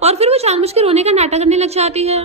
और फिर वो जानबूझ के रोने का नाटक करने लग जाती है।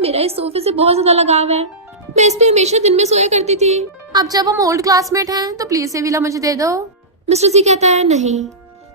मेरा इस सोफे से बहुत ज्यादा लगाव है, मैं इस पे हमेशा दिन में सोया करती थी। अब जब हम ओल्ड क्लासमेट हैं तो प्लीज ये विला मुझे दे दो। मिस्टर सी कहता है नहीं।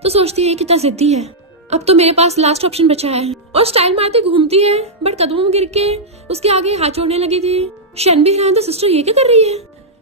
तो सोचती है कितना जिद्दी है, अब तो मेरे पास लास्ट ऑप्शन बचा है, और स्टाइल मारती घूमती है। बट कदमों में गिर के उसके आगे हाथ जोड़ने लगी थी। शन भी है तो सिस्टर ये क्या कर रही है?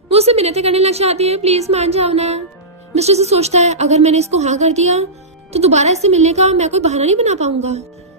वो उसे मिन्नतें करने लग जाती है, प्लीज मान जाओ ना। मिस्टर सी सोचता है अगर मैंने इसको हाँ कर दिया तो दोबारा इससे मिलने का मैं कोई बहाना नहीं बना पाऊंगा,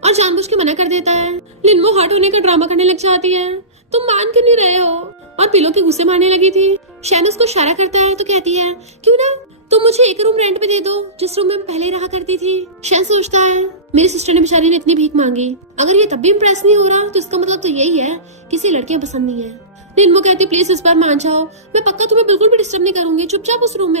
और जानबूझ के मना कर देता है। लिनमो हर्ट होने का ड्रामा करने लग जाती है, तुम मान क्यों नहीं रहे हो, और पिलो के गुस्से मारने लगी थी। शैन उसको इशारा करता है तो कहती है क्यों ना तुम मुझे एक रूम रेंट पे दे दो जिस रूम में मैं पहले रहा करती थी। शैन सोचता है मेरी सिस्टर ने बेचारी ने इतनी भीख मांगी, अगर ये तब भी इम्प्रेस नहीं हो रहा तो इसका मतलब तो यही है किसी लड़कियां पसंद नहीं है। लिनमो कहती प्लीज इस बार मान जाओ, मैं पक्का तुम्हें बिल्कुल भी डिस्टर्ब नहीं करूंगी, चुपचाप उस रूम में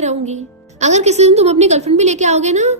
रहूंगी। अगर किसी दिन तुम अपनी गर्लफ्रेंड भी लेके आओगे ना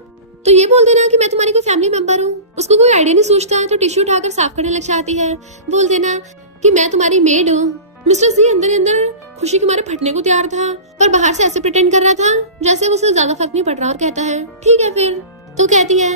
तो ये बोल देना कि मैं तुम्हारी कोई फैमिली मेंबर हूँ। उसको कोई आइडिया नहीं सोचता है तो टिश्यू उठाकर साफ करने लग जाती है। बोल देना कि मैं तुम्हारी मेड हूँ। मिस्टर सी अंदर अंदर खुशी के मारे फटने को तैयार था, पर बाहर से ऐसे प्रिटेंड कर रहा था जैसे उसे ज्यादा फर्क नहीं पड़ रहा, और कहता है ठीक है फिर। तो कहती है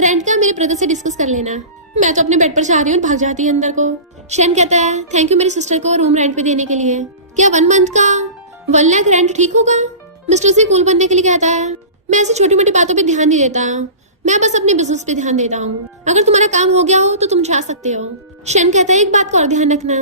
रेंट का मेरे ब्रदर से डिस्कस कर लेना, मैं तो अपने बेड पर जा रही हूँ, और भाग जाती है अंदर को। शैन कहता है थैंक यू मेरी सिस्टर को रूम रेंट पे देने के लिए, क्या 1 मंथ का 1 लाख रेंट ठीक होगा? मिस्टर सी कूल बनने के लिए कहता है मैं ऐसी छोटी मोटी बातों पे ध्यान नहीं देता, मैं बस अपने बिजनेस पे ध्यान देता हूँ, अगर तुम्हारा काम हो गया हो तो तुम जा सकते हो। शैन कहता है एक बात का और ध्यान रखना,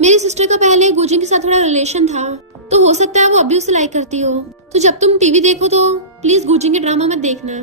मेरी सिस्टर का पहले गुजिंग के साथ थोड़ा रिलेशन था, तो हो सकता है वो अभी उसे लाइक करती हो, तो जब तुम टीवी देखो तो प्लीज गुजिंग के ड्रामा मत देखना।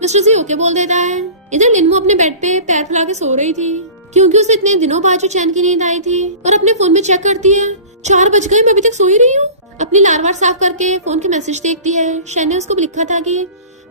मिस्टर सी ओके बोल देता है। इधर लिनमो अपने बेड पे पैर फैला के सो रही थी, क्योंकि उसे इतने दिनों बाद जो चैन की नींद आई थी, और अपने फोन में चेक करती है 4 बज गए, मैं अभी तक सोई रही हूँ। अपनी लारवार साफ करके फोन के मैसेज देखती है। शैन ने उसको लिखा था कि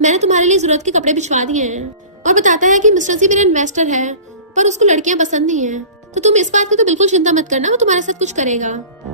मैंने तुम्हारे लिए जरूरत के कपड़े भिजवा दिए हैं, और बताता है कि मिस्टर सी मेरा इन्वेस्टर है, पर उसको लड़कियां पसंद नहीं है, तो तुम इस बात की तो बिल्कुल चिंता मत करना, वो तुम्हारे साथ कुछ करेगा।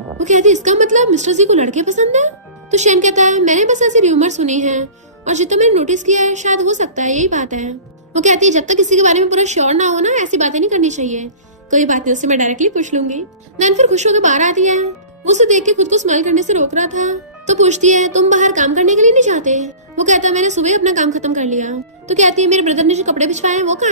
वो कहती है इसका मतलब मिस्टर सी को लड़के पसंद है? तो शैन कहता है मैंने बस ऐसी र्यूमर सुनी है, और जितना मैंने नोटिस किया है शायद हो सकता है यही बात है। वो कहती है जब तक किसी के बारे में पूरा श्योर ना हो ना ऐसी बातें नहीं करनी चाहिए, कोई बात नहीं उससे मैं डायरेक्टली पूछ लूंगी। नैन फिर खुश होकर बाहर आती है। वो उसे देख के खुद को स्माइल करने से रोक रहा था, तो पूछती है तुम बाहर काम करने के लिए नहीं जाते? वो कहता है मैंने सुबह अपना काम खत्म कर लिया। तो कहती है मेरे ब्रदर ने जो कपड़े भिजवाए हैं वो कहाँ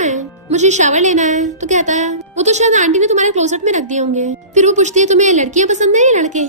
है, मुझे शावर लेना है। तो कहता है वो तो शायद आंटी ने तुम्हारे क्लोसेट में रख दिए होंगे। फिर वो पूछती है तुम्हें लड़कियां पसंद है या लड़के?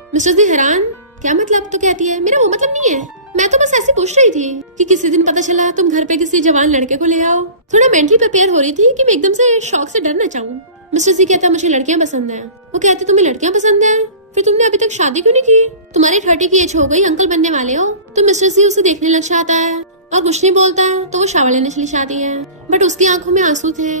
मिस्टर सी हैरान, क्या मतलब? तो कहती है मेरा वो मतलब नहीं है, मैं तो बस ऐसे पूछ रही थी कि किसी दिन पता चला तुम घर पे किसी जवान लड़के को ले आओ। थोड़ा मेंटली प्रिपेयर हो रही थी कि मैं एकदम से शौक से डर न जाऊं। मिस्टर सी कहता है मुझे लड़कियां पसंद है। वो कहते तुम्हें लड़कियां पसंद है, फिर तुमने अभी तक शादी क्यों नहीं की? तुम्हारी 30 की एज हो गई, अंकल बनने वाले हो। तो मिस्टर सी उसे देखने लग जाता है और कुछ नहीं बोलता, तो वो शावर लेने चली जाती है। बट उसकी आंखों में आंसू थे।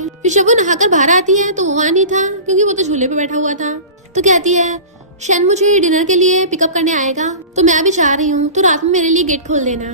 फिर जब वो नहाकर बाहर आती है तो वो वहाँ नहीं था, क्योंकि वो तो झूले पे बैठा हुआ था। तो कहती है शैन मुझे डिनर के लिए पिकअप करने आएगा, तो मैं अभी जा रही हूँ, तो रात में मेरे लिए गेट खोल देना।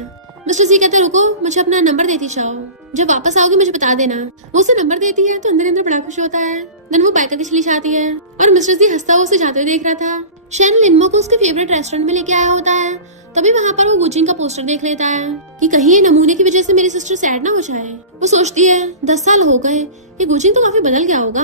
मिस्टर सी कहता है रुको, मुझे अपना नंबर देती जाओ, जब वापस आओगे मुझे बता देना। वो उसे नंबर देती है तो अंदर अंदर बड़ा खुश होता है। देन वो बाइक करके चली जाती है, और मिस्टर सी हंसता हुआ उसे जाते हुए देख रहा था। शैन लिनमो को उसके फेवरेट रेस्टोरेंट में लेके आया होता है, तभी वहाँ पर वो गुजिंग का पोस्टर देख लेता है कि कहीं ये नमूने की वजह से मेरी सिस्टर सैड ना हो जाए। वो सोचती है 10 साल हो गए, ये गुजिंग तो काफी बदल गया होगा,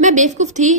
मैं बेवकूफ थी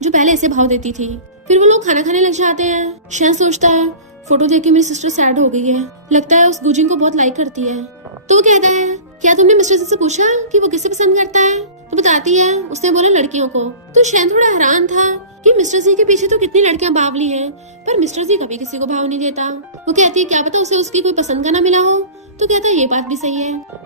जो पहले इसे भाव देती थी। फिर वो लोग खाना खाने लग जाते हैं। शैन सोचता है फोटो देख के मेरी सिस्टर सैड हो गई है, लगता है उस गुजिंग को बहुत लाइक करती है। तो वो कहता है क्या तुमने मिस्टर से पूछा कि वो किसे पसंद करता है? तो बताती है उसने बोला लड़कियों को। तो शैन थोड़ा हैरान था कि मिस्टर सी के पीछे तो कितनी लड़कियां बावली हैं, पर मिस्टर सी कभी किसी को भाव नहीं देता। वो कहती है क्या पता उसे उसकी कोई पसंद का ना मिला हो। तो कहता है ये बात भी सही है,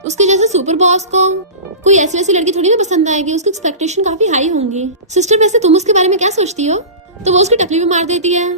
उसके जैसे सुपर बॉस को कोई ऐसी वैसी लड़की थोड़ी ना पसंद आएगी, उसकी एक्सपेक्टेशन काफी हाई होंगी। सिस्टर वैसे तुम उसके बारे में क्या सोचती हो? तो वो उसकी टपली भी मार देती है,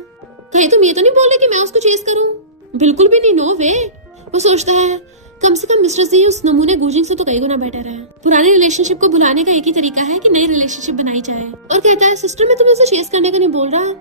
कहीं तुम ये तो नहीं बोल रहे कि मैं उसको चेज करूं? बिल्कुल भी नहीं, नो वे। वो सोचता है कम से कम मिस्टर जी उस नमूने गूजिंग से तो कई गुना बेटर है। पुराने रिलेशनशिप को भुलाने का एक ही तरीका है कि नई रिलेशनशिप बनाई जाए। और कहता है सिस्टर मैं तुम्हें उसे चेस करने का नहीं बोल रहा,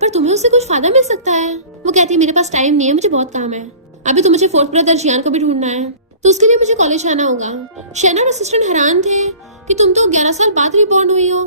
पर तुम्हें उससे कुछ फायदा मिल सकता है। वो कहती है मेरे पास टाइम नहीं है, मुझे बहुत काम है। अभी तो मुझे फोर्थ ब्रदर जियान को भी ढूंढना है, तो उसके लिए मुझे कॉलेज आना होगा। शैना और असिस्टेंट हैरान थे कि तुम तो 11 साल बाद रिबॉर्न हुई हो,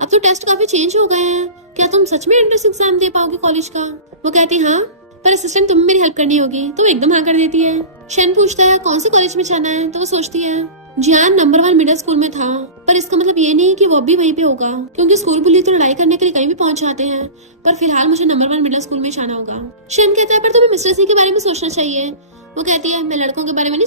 अब तो टेस्ट काफी चेंज हो गए हैं, क्या तुम सच में एंट्रेंस एग्जाम दे पाओगे कॉलेज का? वो कहती हाँ, पर असिस्टेंट तुम्हें मेरी हेल्प करनी होगी। तो एकदम हाँ कर देती है। शन पूछता है कौन से कॉलेज में जाना है, तो वो सोचती है जियान नंबर 1 मिडिल स्कूल में था, पर इसका मतलब ये नहीं कि वो भी वहीं पे होगा, क्योंकि स्कूल बुली तो लड़ाई करने के लिए कहीं भी पहुंच जाते हैं। पर फिलहाल मुझे नंबर 1 मिडिल स्कूल में जाना होगा। शन कहता है पर तुम्हें मिस्टर सी के बारे में सोचना चाहिए। वो कहती है मैं लड़कों के बारे में नहीं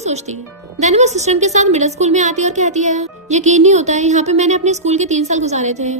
सोचती। देन वो असिस्टेंट के साथ मिडिल स्कूल में आती है और कहती है यकीन नहीं होता है यहाँ पे मैंने अपने स्कूल के 3 साल गुजारे थे,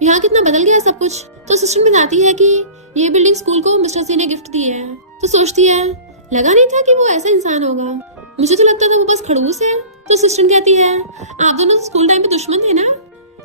यहाँ कितना बदल गया सब कुछ। तो असिस्टेंट बताती है कि ये बिल्डिंग स्कूल को मिस्टर सी ने गिफ्ट दी है। तो सोचती है लगा नहीं था कि वो ऐसा इंसान होगा, मुझे तो लगता था वो बस खड़ूस है। तो असिस्टेंट कहती है आप दोनों तो स्कूल टाइम पे दुश्मन थे ना,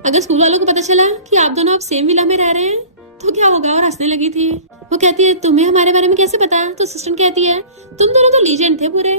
अगर स्कूल वालों को पता चला कि आप दोनों अब सेम विला में रह रहे हैं तो क्या होगा? और हंसने लगी थी। वो कहती है तुम्हें हमारे बारे में कैसे पता? तो असिस्टेंट कहती है तुम दोनों तो लीजेंड थे पूरे,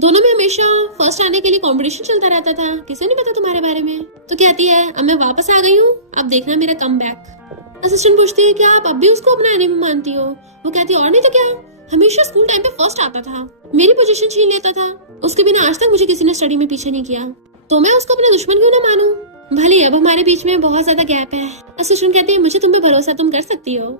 दोनों में हमेशा फर्स्ट आने के लिए कंपटीशन चलता रहता था, किसे नहीं पता तुम्हारे बारे में? तो कहती है अब मैं वापस आ गई हूँ, अब देखना मेरा कम बैक। असिस्टेंट पूछती है क्या आप अब भी उसको अपना एनिमी मानती हो? वो कहती है और नहीं तो क्या, हमेशा स्कूल टाइम पे फर्स्ट आता था, मेरी पोजीशन छीन लेता था, उसके बिना आज तक मुझे किसी ने स्टडी में पीछे नहीं किया, तो मैं उसको अपना दुश्मन क्यों ना मानूं? भले अब हमारे बीच में बहुत ज्यादा गैप है। असिस्टेंट कहती है मुझे तुम पे भरोसा, तुम कर सकती हो।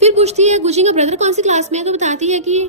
फिर पूछती है गुजिंग का ब्रदर कौन सी क्लास में है? तो बताती है कि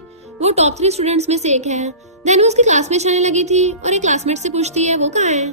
वो टॉप 3 स्टूडेंट्स में से एक है। देन वो उसकी क्लास में जाने लगी थी और एक क्लासमेट से पूछती है वो कहाँ है?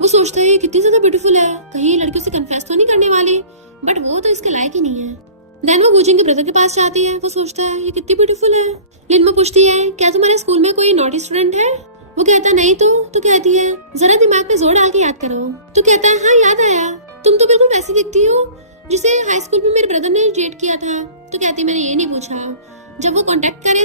वो सोचता है कितनी ज्यादा ब्यूटीफुल है, कहीं लड़कियों से कन्फेस तो नहीं करने वाली, बट वो तो इसके लायक ही नहीं है। देन वो गुजिंग के ब्रदर के पास जाती है। वो सोचता है ये कितनी ब्यूटीफुल है। लिनमा पूछती है क्या तुम्हारे स्कूल में कोई नॉटी स्टूडेंट है? वो कहता नहीं तो कहती है जरा दिमाग पे जोर डाल के याद करो। तो कहता है हाँ याद आया, तुम तो बिल्कुल वैसी दिखती हो जिसे हाई स्कूल में मेरे ब्रदर ने डेट किया था। तो कहती है मैंने ये नहीं पूछा, जब वो कांटेक्ट करे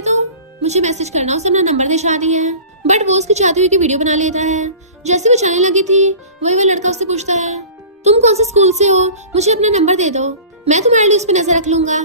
तो मुझे मैसेज करना, उसने अपना नंबर दिखा दिया है, बट वो उसकी चाहती हुई की वीडियो बना लेता है। जैसे वो चलने लगी थी वही लड़का उससे पूछता है तुम कौन से स्कूल से हो, मुझे अपना नंबर दे दो, मैं तुम्हारे लिए उस पर नजर रख लूंगा।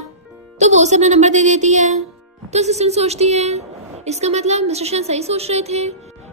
तो वो उसे अपना नंबर दे देती है। तो असिस्टेंट सोचती है इसका मतलब मिस्टर शान सही सोच रहे थे,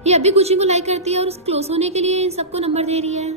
ये अभी गुजिंग को लाइक करती है और उसको क्लोज होने के लिए इन सबको नंबर दे रही है।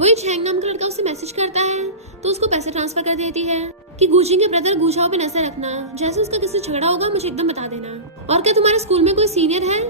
वही झैंग नाम का लड़का उससे मैसेज करता है तो उसको पैसे ट्रांसफर कर देती है कि गुजिंग के ब्रदर गुजाओ पे नजर रखना, जैसे उसका किसी झगड़ा होगा मुझे एकदम बता देना। और क्या तुम्हारे स्कूल में कोई सीनियर है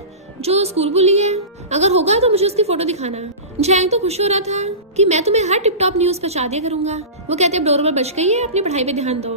जो स्कूल बुली है? अगर होगा तो मुझे उसकी फोटो दिखाना। झैंग तो खुश हो रहा था कि मैं तुम्हें हर टिप टॉप न्यूज पहुंचा दिया करूंगा। वो कहते हैं डोरबेल बज गई है, अपनी पढ़ाई पे ध्यान दो।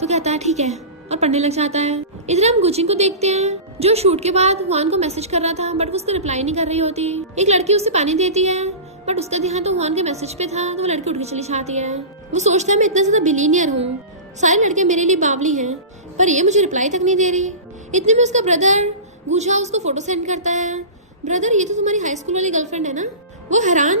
तो कहता है ठीक है और पढ़ने लग जाता है। इधर हम गुजिंग को देखते हैं जो शूट के बाद हुआन को मैसेज कर रहा था, बट वो उसको रिप्लाई नहीं कर रही होती। एक लड़की उसे पानी देती है बट उसका ध्यान तो हुआन के मैसेज पे था, तो वो लड़की उठ के चली जाती है। वो सोचता है मैं इतना ज्यादा बिलीनियर हूँ, सारे लड़के मेरे लिए बावली हैं, पर ये मुझे रिप्लाई तक नहीं दे रही। इतने में उसका ब्रदर गुजा उसको फोटो सेंड करता है। ब्रदर ये तो तुम्हारी हाई स्कूल वाली गर्लफ्रेंड है ना? वो हैरान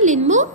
लिन्मो,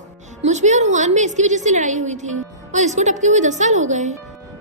मुझमें और हुआन में इसकी वजह से लड़ाई हुई थी और इसको टपके हुए 10 साल हो गए,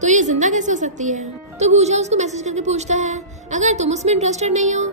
तो ये जिंदा कैसे हो सकती है? तो गुजा उसको मैसेज करके पूछता है अगर तुम उसमें इंटरेस्टेड नहीं हो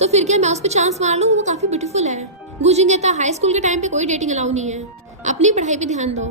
तो फिर क्या मैं उस पर चांस मार लूं, वो काफी ब्यूटीफुल है। गुजिंग कहता हाई स्कूल के टाइम पे कोई डेटिंग अलाउ नहीं है, अपनी पढ़ाई पे ध्यान दो।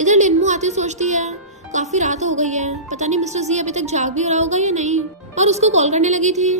इधर लिन्मो आती सोचती है काफी रात हो गई है, पता नहीं मिस्टर जी अभी तक जाग भी रहा होगा या नहीं, और उसको कॉल करने लगी थी।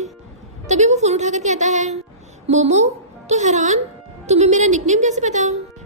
तभी वो फोन उठाकर कहता है मोमो। तो हैरान तुम्हें मेरा निकनेम कैसे पता?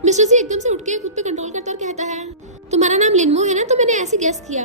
मिस्टर जी एकदम से उठ के खुद पे कंट्रोल करता और कहता है तुम्हारा नाम लिन्मो है ना? तो मैंने ऐसे गेस किया,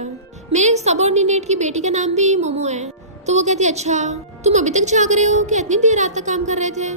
मेरे सबऑर्डिनेट की बेटी का नाम भी मोमो है। तो वो कहती अच्छा तुम अभी तक जाग रहे हो, क्या इतनी देर रात तक काम कर रहे थे?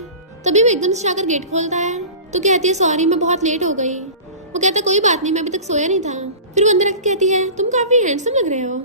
तभी वो एकदम से जाकर गेट खोलता है। तो कहती है सॉरी मैं बहुत लेट हो गई। वो कहता है कोई बात नहीं, मैं अभी तक सोया नहीं था। फिर वो अंदर आकर कहती है तुम काफी हैंडसम लग रहे हो।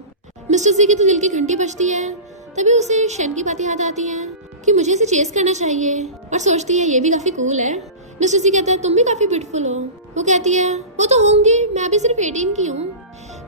मिस्टर जी की तो दिल की घंटी बजती है। तभी उसे शन की बात याद आती है कि मुझे इसे चेस करना चाहिए, और सोचती है ये भी काफी कूल है। मिस्टर जी कहता है तुम भी काफी ब्यूटीफुल हो। वो कहती है वो तो होंगी, मैं अभी सिर्फ 18 की हूँ,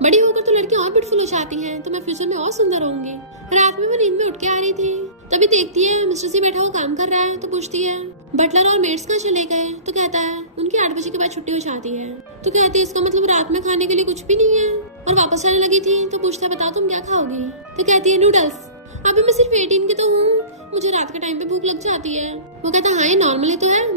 बड़ी होकर तो लड़कियां और ब्यूटीफुल हो जाती हैं, तो मैं फ्यूचर में और सुंदर होंगी। रात में वो नींद में उठ के आ रही थी, तभी देखती है मिस्टर जी बैठा हुआ काम कर रहा है। तो पूछती है बटलर और मेड्स कहाँ चले गए? तो कहता है उनकी 8 बजे के बाद छुट्टी हो जाती है। तो कहती है इसका मतलब रात में खाने के लिए कुछ भी नहीं है, और वापस आने लगी थी। तो पूछता बताओ तुम क्या खाओगी? तो कहती है नूडल्स। अभी मैं सिर्फ 18 की तो हूँ, मुझे रात के टाइम पे भूख लग जाती है। वो कहता हाँ ये नॉर्मली तो है,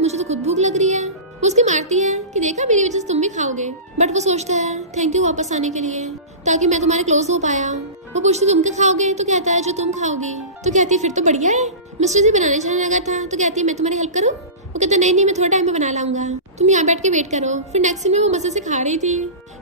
मुझे तो खुद भूख लग रही है। वो उसकी मारती है कि देखा मेरी वजह से तुम भी खाओगे, बट वो सोचता है थैंक यू वापस आने के लिए, ताकि मैं तुम्हारे क्लोज हो पाया। वो पूछती तुम क्या खाओगे? तो कहता है जो तुम खाओगी। तो कहती है फिर तो बढ़िया है, मिस्टर जी बनाने जाने लगा था। तो कहती है मैं तुम्हारी हेल्प करूँ? वो कहता नहीं नहीं मैं थोड़ा टाइम में बना लाऊंगा, तुम यहाँ बैठ के वेट करो। फिर नेक्स्ट सीन में वो मजे से खा रही थी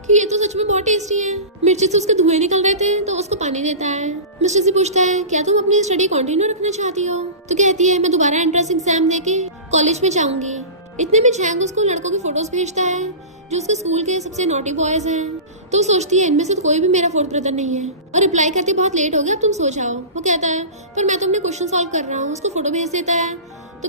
कि ये तो सच में बहुत टेस्टी है। मिर्ची से उसके धुएं निकल रहे थे तो उसको पानी देता है। मिस्टर सी पूछता है क्या तुम अपनी स्टडी कंटिन्यू रखना चाहती हो? तो कहती है मैं दोबारा एंट्रेंस एग्जाम देके कॉलेज में जाऊंगी। इतने में चैंग उसको लड़कों की फोटोज भेजता है जो उसके स्कूल के सबसे नॉटी बॉयज हैं। तो सोचती है इनमें से तो कोई भी मेरा फोर्थ ब्रदर नहीं है और रिप्लाई करते बहुत लेट हो गया, अब तुम सो जाओ। वो कहता है पर मैं तो अपने क्वेश्चन सॉल्व कर रहा हूँ। उसको फोटो भेज देता है तो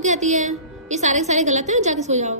कहती है ये सारे गलत हैं, जाके सो जाओ।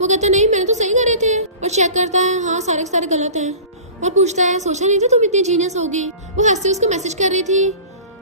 वो कहता है नहीं मैंने तो सही करे थे, और चेक करता है हाँ सारे गलत हैं, और पूछता है सोचा नहीं था तुम इतनी जीनियस होगी। वो हंसते उसको मैसेज कर रही थी।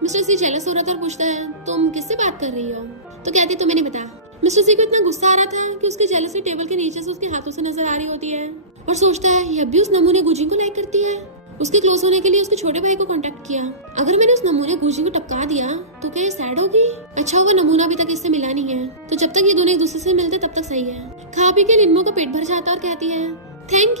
मिस्टर सी जेलस हो रहा था और पूछता है तुम किससे बात कर रही हो? तो कहती तुम्हें नहीं पता। मिस्टर सी को इतना गुस्सा आ रहा था कि उसकी जेलसी टेबल के नीचे से उसके हाथों से नजर आ रही होती है, और सोचता है ये भी उस नमूने गुजी को लाइक करती है। उसके क्लोज होने के लिए उसके छोटे भाई को कांटेक्ट किया। अगर मैंने उस नमूने गुजी को टपका दिया तो क्या ये सैड होगी? अच्छा हुआ नमूना अभी तक इससे मिला नहीं है, तो जब तक ये दोनों एक दूसरे से मिलते तब तक सही है। खा पी के लिन्मो का पेट भर जाता और कहती है थैंक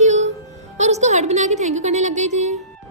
यू, और उसको हार्ट बना के थैंक यू करने लग गई थी।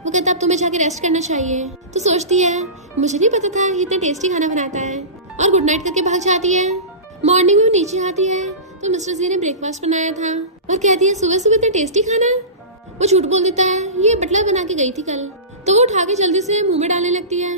वो कहता अब तुम्हें जाके रेस्ट करना चाहिए। तो सोचती है मुझे नहीं पता था ये इतना टेस्टी खाना बनाता है, और गुड नाइट करके भाग जाती है। मॉर्निंग में वो नीचे आती है तो मिस्टर जी ने ब्रेकफास्ट बनाया था और कहती है सुबह सुबह इतना टेस्टी खाना। वो झूठ बोल देता है ये बटलर बना के गई थी कल। तो वो उठा के जल्दी से मुंह में डालने लगती है।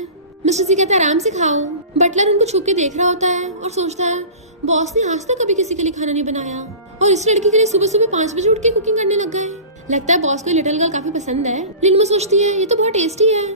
मिस्टर जी कहता है आराम से खाओ। बटलर उनको छुप के देख रहा होता है और सोचता है बॉस ने आज तक कभी किसी के लिए खाना नहीं बनाया, और इस लड़की के लिए सुबह सुबह 5 बजे उठ के कुकिंग करने लग गए। लगता है बॉस को लिटिल गर्ल काफी पसंद है। लिनमा सोचती है ये तो बहुत टेस्टी है,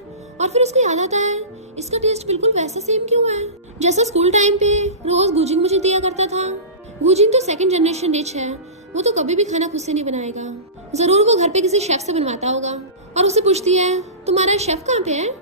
और फिर उसको याद आता है इसका टेस्ट बिल्कुल वैसा सेम क्यों है जैसा स्कूल टाइम पे रोज गुजिंग मुझे दिया करता था। गुजिंग तो सेकंड जनरेशन डिश है, वो तो कभी भी खाना खुद से नहीं बनाएगा, जरूर वो घर पे किसी शेफ से बनवाता होगा। और उससे पूछती है तुम्हारा शेफ कहाँ पे है?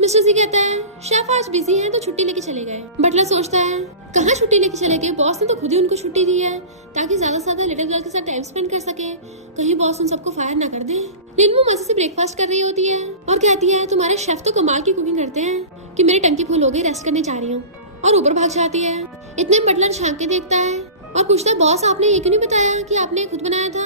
मिस्टर जी कहता है शेफ आज बिजी है तो छुट्टी लेके चले गए। बटलर सोचता है कहाँ छुट्टी लेके चले गए, बॉस ने तो खुद ही उनको छुट्टी दी है ताकि ज्यादा से ज्यादा लिटिल गर्ल के साथ टाइम स्पेंड कर सके, कहीं बॉस उन सबको फायर ना कर दे। लिनमो मजे से ब्रेकफास्ट कर रही होती है और कहती है तुम्हारे शेफ तो कमाल की कुकिंग करते हैं कि मेरी टंकी फुल हो गई, रेस्ट करने जा रही हूँ, और ऊपर भाग जाती है। इतने में बटलर झांक के देखता है और पूछता है बॉस आपने ये क्यों नहीं बताया कि आपने खुद बनाया था?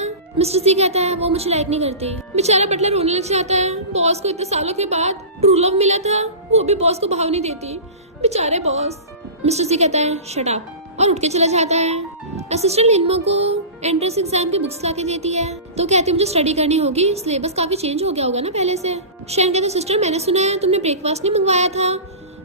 मिस्टर सी कहता है वो मुझे लाइक नहीं करती। बेचारा बटलर रोने लग जाता है। बॉस को इतने सालों के बाद ट्रू लव मिला था, वो भी बॉस को भाव नहीं देती, बेचारे बॉस। मिस्टर सी कहता है शट अप और उठ के चला जाता है। असिस्टेंट लिनमा को एंट्रेंस एग्जाम की बुक्स लाके देती है तो कहती है मुझे स्टडी करनी होगी, सिलेबस काफी चेंज हो गया होगा ना पहले से। शैन कहता है सिस्टर मैंने सुना है तुमने ब्रेकफास्ट नहीं मंगवाया था,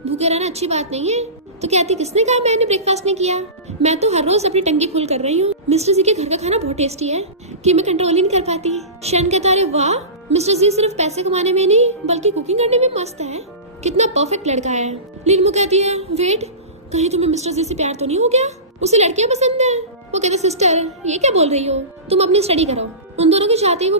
भूखे रहना अच्छी बात नहीं है। तो कहती किसने कहा मैंने ब्रेकफास्ट नहीं किया, मैं तो हर रोज अपनी टंकी फुल कर रही हूँ। मिस्टर जी के घर का खाना बहुत टेस्टी है कि मैं कंट्रोल ही नहीं कर पाती। शैन कहता अरे वाह, मिस्टर जी सिर्फ पैसे कमाने में नहीं बल्कि कुकिंग करने में मस्त है, कितना परफेक्ट लड़का है। लिनमो कहती है वेट, कहीं तुम्हें मिस्टर जी से प्यार तो नहीं हो गया, उसे लड़कियां पसंद है? वो कहता सिस्टर ये क्या बोल रही हो, तुम अपनी स्टडी करो। उन दोनों के चाहते ही वो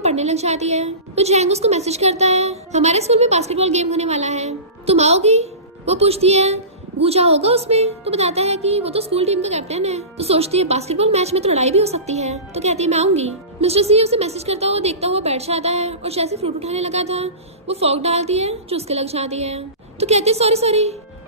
पढ़ने लग जाती है। तो जैंग उसको मैसेज करता है हमारे स्कूल में बास्केटबॉल गेम होने वाला है, तुम आओगी? वो पूछती है गूजा होगा उसमें? तो बताता है कि वो तो स्कूल टीम का कैप्टन है। तो सोचती है बास्केटबॉल मैच में तो लड़ाई भी हो सकती है, तो कहती है मैं आऊंगी। मिस्टर सी उसे मैसेज करता हुआ देखता हुआ बैठ जाता है और जैसे फ्रूट उठाने लगा था वो फॉग डालती है जो उसके लग जाती है। तो कहती है सॉरी।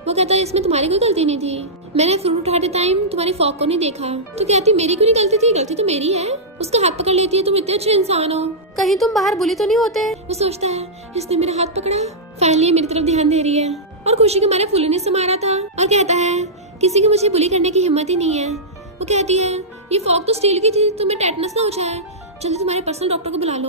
वो कहता है इसमें तुम्हारी कोई गलती नहीं थी, मैंने फ्रूट उठाते टाइम तुम्हारी फॉग को नहीं देखा। तो कहती मेरी क्यों नहीं गलती थी, गलती तो मेरी है। उसका हाथ पकड़ लेती है तुम इतने अच्छे इंसान हो, कहीं तुम बाहर बुली तो नहीं होते? वो सोचता है इसने मेरा हाथ पकड़ा, फाइनली मेरी तरफ ध्यान दे रही है, और खुशी के मारे फूलों ने समारा था। और कहता है किसी की मुझे बुली करने की हिम्मत ही नहीं है। वो कहती है ये फॉग तो स्टील की थी, तुम्हें टेटनस ना हो जाए, जल्दी तुम्हारे पर्सनल डॉक्टर को बुला लो।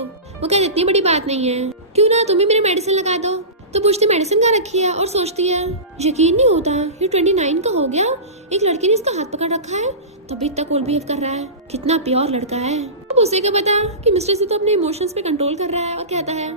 वो कहती इतनी बड़ी बात नहीं है, क्यों ना तुम्हें मेरी मेडिसिन लगा दो। तो पूछती मेडिसिन कहाँ रखी है, और सोचती है यकीन नहीं होता ये 29 का हो गया, एक लड़की ने इसका हाथ पकड़ रखा है तभी इतना कोल्ड बिहेव कर रहा है, कितना प्योर लड़का है। अब उसे क्या पता कि मिस्टर से तो अपने इमोशंस पे कंट्रोल कर रहा है, और कहता है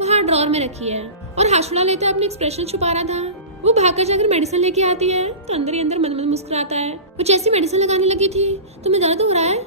वहाँ ड्रॉर में रखी है, और हाथ छुड़ा लेता है, अपने एक्सप्रेशन छुपा रहा था। वो भागकर जाकर मेडिसिन लेके आती है तो अंदर ही अंदर मन मन मुस्कुराता है। वो जैसी मेडिसिन लगाने लगी थी तुम्हें दर्द हो रहा है,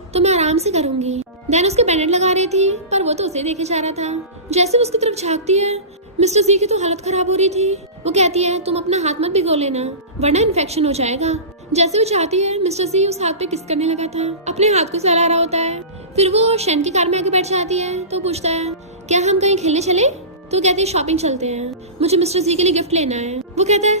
तो मैं आराम से करूंगी। दैन उसके बैंडेड लगा रही थी पर वो तो उसे देखे जा रहा था। जैसे उसकी तरफ झांकती है मिस्टर जी की तो हालत खराब हो रही थी। वो कहती है तुम अपना हाथ मत भिगो लेना वरना इन्फेक्शन हो जाएगा। जैसे वो चाहती है मिस्टर जी उस हाथ पे किस करने लगा था, अपने हाथ को सहला रहा होता है। फिर वो शैन की कार में आके बैठ जाती है तो पूछता है क्या हम कहीं खेलने चले? तो कहती है शॉपिंग चलते हैं, मुझे मिस्टर जी के लिए गिफ्ट लेना है। वो कहता है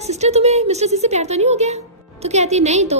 सिस्टर तुम्हें मिस्टर जी से प्यार तो नहीं हो गया? तो कहती है नहीं, तो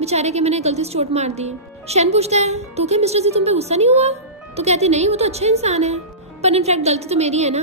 बेचारे के मैंने गलती से चोट मार दी। शैन पूछता है तो क्या मिस्टर जी तुम पे गुस्सा नहीं हुआ? तो कहती नहीं वो तो अच्छा इंसान है, पर इनफैक्ट गलती तो मेरी है ना,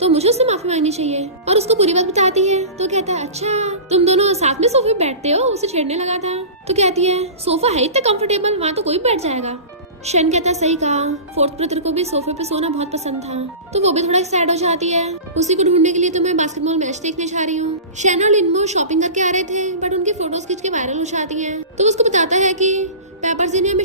तो मुझे उससे माफी मांगनी चाहिए और उसको पूरी बात बताती है। तो कहता है अच्छा तुम दोनों साथ में सोफे पे बैठते हो, उसे छेड़ने लगा था। तो कहती है सोफा है इतना कंफर्टेबल, वहाँ तो कोई बैठ जाएगा। शन कहता है सही कहा, फोर्थ ब्रदर को भी सोफे पे सोना बहुत पसंद था। तो वो भी थोड़ा सैड हो जाती है। उसी को ढूंढने के लिए तो मैं बास्केटबॉल मैच देखने जा रही हूँ। शन और लिनमो शॉपिंग करके आ रहे थे बट उनकी फोटोज खींच के वायरल हो जाती है। तो उसको बताता है कि पेपर जी ने हमें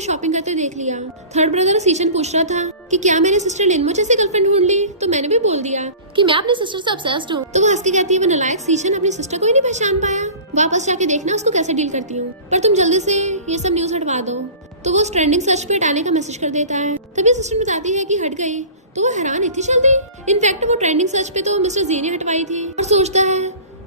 शॉपिंग करते देख लिया। थर्ड ब्रदर सीजन पूछ रहा था कि क्या मेरी सिस्टर लिनमो जैसी गर्लफ्रेंड ढूंढ ली, तो मैंने भी बोल दिया कि मैं अपनी सिस्टर से ऑब्सेस्ड हूँ। तो वो हंस के कहती है वो नालायक सीजन अपनी सिस्टर को ही नहीं पहचान पाया, वापस जाके देखना उसको कैसे डील करती हूँ, पर तुम जल्दी से ये सब न्यूज हटवा दो। तो वो ट्रेंडिंग सर्च पे हटाने का मैसेज कर देता है। तभी सिस्टर बताती है कि हट गई। तो वो हैरान इतनी जल्दी। इनफैक्ट वो ट्रेंडिंग सर्च पे तो मिस्टर जी ने हटवाई थी। और सोचता है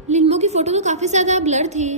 लिनमो की फोटो तो काफी ज्यादा ब्लर थी,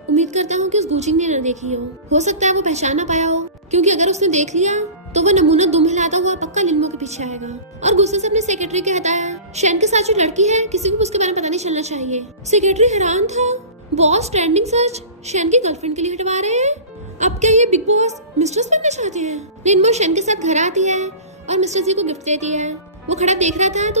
उम्मीद करता हूँ कि उस गुचिंग ने न देखी हो सकता है वो पहचान ना पाया हो, क्योंकि अगर उसने देख लिया तो वो नमूना दुम हिलाता हुआ पक्का लिनमो के पीछे आएगा। और गुस्से से अपने सेक्रेटरी कहता है शैन के साथ जो लड़की है किसी को उसके बारे में पता नहीं चलना चाहिए। सेक्रेटरी हैरान था, बॉस ट्रेंडिंग सर्च शैन की गर्लफ्रेंड के लिए हटवा रहे हैं, अब क्या ये बिग बॉस मिस्ट्रेस बनना चाहते हैं। लिनमो शैन के साथ घर आती है और मिस्टर जी को गिफ्ट देती है। वो खड़ा देख रहा था तो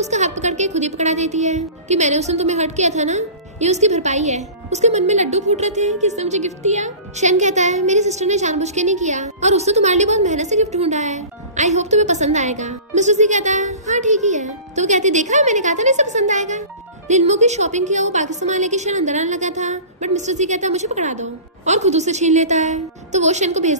उसका हाथ पकड़ के खुद ही पकड़ा देती है कि मैंने उस दिन तुम्हें हर्ट किया था ना, ये उसकी भरपाई है। उसके मन में लड्डू फूट रहे थे कि इसने मुझे गिफ्ट दिया। शैन कहता है मेरी सिस्टर ने जानबूझ के नहीं किया और उसने तुम्हारे लिए बहुत मेहनत से गिफ्ट ढूंढा है, आई होप तुम्हें पसंद आएगा। मिस्टर जी कहता है हाँ ठीक ही है। तो कहती देखा है मैंने कहा था ना इसे पसंद आएगा। लिनमो की शॉपिंग किया वो बाकी सामान लेके शैन अंदर आने लगा था बट मिस्टर जी कहता है मुझे पकड़ा दो और खुद उसे छीन लेता है। तो वो शैन को भेज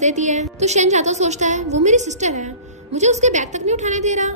देती है। तो शैन जाता सोचता है वो मेरी सिस्टर है, मुझे उसके बैग तक नहीं उठाने दे रहा,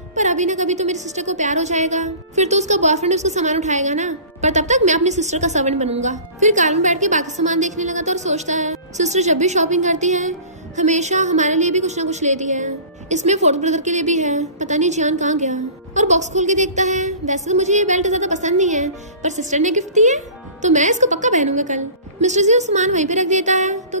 पर अभी ना कभी तो मेरी सिस्टर को प्यार हो जाएगा, फिर तो उसका बॉयफ्रेंड उसका सामान उठाएगा ना, पर तब तक मैं अपनी सिस्टर का सर्वेंट बनूंगा। फिर कार में बैठ के बाकी सामान देखने लगा था और सोचता है सिस्टर जब भी शॉपिंग करती है हमेशा हमारे लिए भी कुछ ना कुछ लेती है, इसमें फोर्थ ब्रदर के लिए भी है, पता नहीं जियान कहाँ गया। और बॉक्स खोल के देखता है वैसे तो मुझे ये बेल्ट ज्यादा पसंद नहीं है पर सिस्टर ने गिफ्ट दी है तो मैं इसको पक्का पहनूंगा कल। मिस्टर जी सामान वहीं पे रख देता है। तो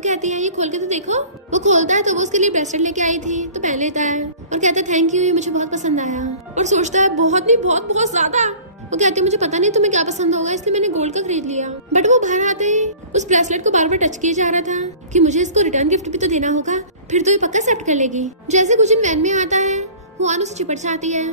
कहती है ये खोल के तो देखो। वो खोलता है तो वो उसके लिए ब्रेसलेट लेके आई थी तो पहन लेता है और कहता है थैंक यू, ये मुझे बहुत पसंद आया। और सोचता है बहुत नहीं बहुत बहुत ज्यादा। वो कहती है मुझे पता नहीं तुम्हें क्या पसंद होगा इसलिए मैंने गोल्ड का खरीद लिया। बट वो बाहर आते ही उस ब्रेसलेट को बार बार टच किया जा रहा था कि मुझे इसको रिटर्न गिफ्ट भी तो देना होगा, फिर तो ये पक्का एक्सेप्ट कर लेगी। जैसे कुछ दिन वैन में आता है हुआन उसे चिपट जाती है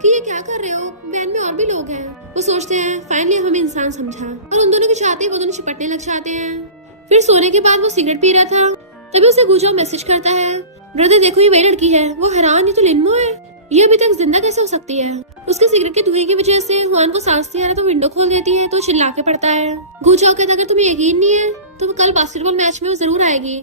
कि ये क्या कर रहे हो, वैन में और भी लोग हैं। वो सोचते हैं फाइनली हमें इंसान समझा और उन दोनों के चाहते वो दोनों चिपटने लग जाते हैं। फिर सोने के बाद वो सिगरेट पी रहा था तभी उसे गुजो मैसेज करता है ब्रदर देखो ये वही लड़की है। वो हैरान, ये तो लिनमो है, ये अभी तक जिंदा कैसे हो सकती है। उसके सिगरेट के धुएं की वजह से हुआन को सांस नहीं आ रहा तो विंडो खोल देती है तो चिल्ला के पड़ता है। गुजो कहता अगर तुम्हें यकीन नहीं है तो कल बास्केटबॉल मैच में वो जरूर आएगी,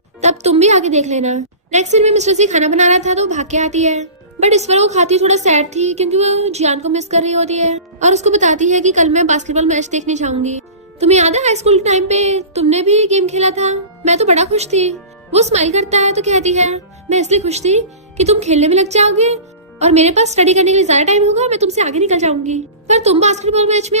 तब तुम भी आगे देख लेना। नेक्स्ट दिन में मिस्टर सी खाना बना रहा था तो भाग के आती है बट इस बार वो खाती थोड़ा सैड थी क्योंकि वो जियान को मिस कर रही होती है और उसको बताती है कि कल मैं बास्केटबॉल मैच देखने जाऊंगी। तुम्हें याद है हाई स्कूल टाइम पे तुमने भी गेम खेला था, मैं तो बड़ा खुश थी। वो स्माइल करता है तो कहती है मैं इसलिए खुश थी कि तुम खेलने में लग जाओगे और मेरे पास स्टडी करने के लिए ज्यादा टाइम होगा, मैं तुमसे आगे निकल जाऊंगी। पर तुम बास्केटबॉल मैच में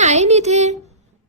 आए नहीं थे,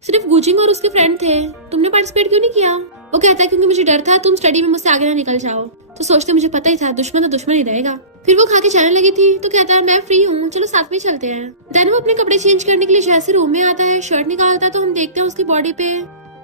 सिर्फ गुचिंग और उसके फ्रेंड थे, तुमने पार्टिसिपेट क्यों नहीं किया। वो कहता है क्योंकि मुझे डर था तुम स्टडी में मुझसे आगे ना निकल जाओ। तो सोचते मुझे पता ही था दुश्मन तो दुश्मन ही रहेगा। फिर वो खा के जाने लगी थी तो कहता है मैं फ्री हूँ चलो साथ में चलते हैं। देन वो अपने कपड़े चेंज करने के लिए जैसे रूम में आता है शर्ट निकालता है तो हम देखते हैं उसकी बॉडी पे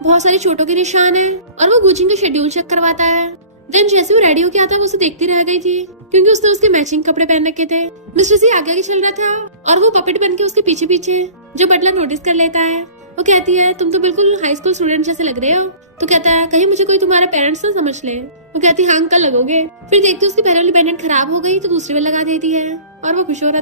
बहुत सारी चोटों के निशान है और वो गुचिंग का शेड्यूल चेक करवाता है। देन जैसे वो रेडी होके आता है वो उसे देखती रह गई थी क्योंकि उसने उसके मैचिंग कपड़े पहन रखे थे। मिस्टर सी आगे चल रहा था और वो पपेट बन के उसके पीछे पीछे जो बटलर नोटिस कर लेता है। वो कहती है तुम तो बिल्कुल हाई स्कूल स्टूडेंट जैसे लग रहे हो। तो कहता है कहीं मुझे कोई तुम्हारे पेरेंट्स ना समझ ले। वो कहती है हाँ अंकल लगोगे। फिर देखते उसकी पहले वाली बैंडेड खराब हो गई तो दूसरी वाली लगा देती है और वो खुश हो रहा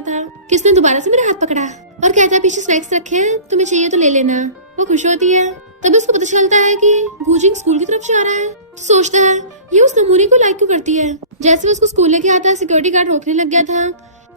था किसने दोबारा से मेरा हाथ पकड़ा और कहता है पीछे स्नैक्स रखे हैं तुम्हें चाहिए तो ले लेना। वो खुश होती है तभी उसको पता चलता है कि गुचिंग स्कूल की तरफ जा रहा है। तो सोचता है ये उस नमूने को लाइक क्यों करती है। जैसे वो उसको स्कूल लेके आता है सिक्योरिटी गार्ड रोकने लग गया था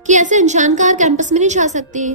कि ऐसे अनजान कार कैंपस में नहीं जा सकती।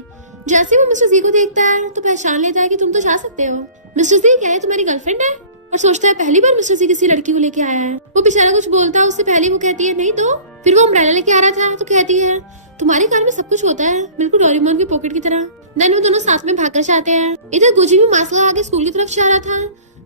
जैसे वो मिस्टर जी को देखता है तो पहचान लेता है कि तुम तो जा सकते हो। मिस्टर जी क्या है तुम्हारी गर्लफ्रेंड है। और सोचता है पहली बार मिस्टर जी किसी लड़की को लेके आया है। वो बेचारा कुछ बोलता है उससे पहले वो कहती है नहीं तो। फिर वो अम्ब्रेला लेके आ रहा था तो कहती है तुम्हारी कार में सब कुछ होता है बिल्कुल डोरेमोन की पॉकेट की तरह। देन वो दोनों साथ में भागकर जाते हैं। इधर गुचिंग भी मास्क लगा के स्कूल की तरफ जा रहा था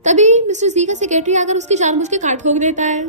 तभी मिस्टर जी का सेक्रेटरी आकर उसकी जानबूझ के कार्ड ठोक देता है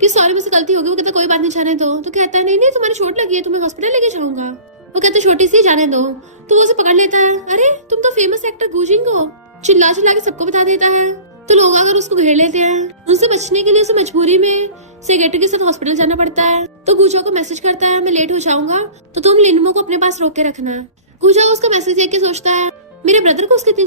कि सॉरी मुझसे गलती हो गई। वो कहता कोई बात नहीं जाने दो। तो कहता है नहीं नहीं तुम्हारी चोट लगी है तुम्हें हॉस्पिटल लेके जाऊंगा। वो कहता छोटी सी जाने दो। तो वो उसे पकड़ लेता है अरे तुम तो फेमस एक्टर गुचिंग हो। चिल्ला चिल्ला के सबको बता देता है तो लोग अगर उसको घेर लेते हैं। उनसे बचने के लिए उसे मजबूरी में सेक्रेटरी के साथ हॉस्पिटल जाना पड़ता है। तो गुचो को मैसेज करता है मैं लेट हो जाऊंगा तो तुम लिनमो को अपने पास रोक के रखना। गुजा उसका मैसेज देख के सोचता है मेरे ब्रदर को उसकी इतनी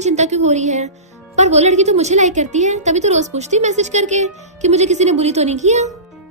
चिंता क्यों हो रही है, पर वो लड़की तो मुझे लाइक करती है, तभी तो रोज पूछती मैसेज करके कि मुझे किसी ने बुली तो नहीं किया।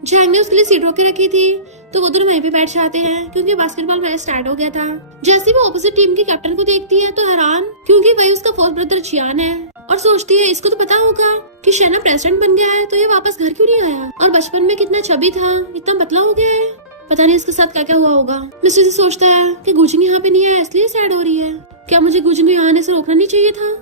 जैंग ने उसके लिए सीट रोक के रखी थी तो वो दोनों वहीं पे बैठ जाते हैं क्योंकि बास्केटबॉल मैच स्टार्ट हो गया था। जैसे वो ऑपोजिट टीम के कैप्टन को देखती है तो हैरान, क्योंकि वही उसका फोर्थ ब्रदर जियान है, और सोचती है इसको तो पता होगा कि शेना प्रेसिडेंट बन गया है तो ये वापस घर क्यों नहीं आया, और बचपन में कितना चबी था इतना पतला हो गया है, पता नहीं इसके साथ क्या क्या हुआ होगा। मिस्टर जी सोचता है कि गुजिंग यहाँ पे नहीं आया इसलिए सैड हो रही है, क्या मुझे गुजिंग को यहाँ आने से रोकना नहीं चाहिए था,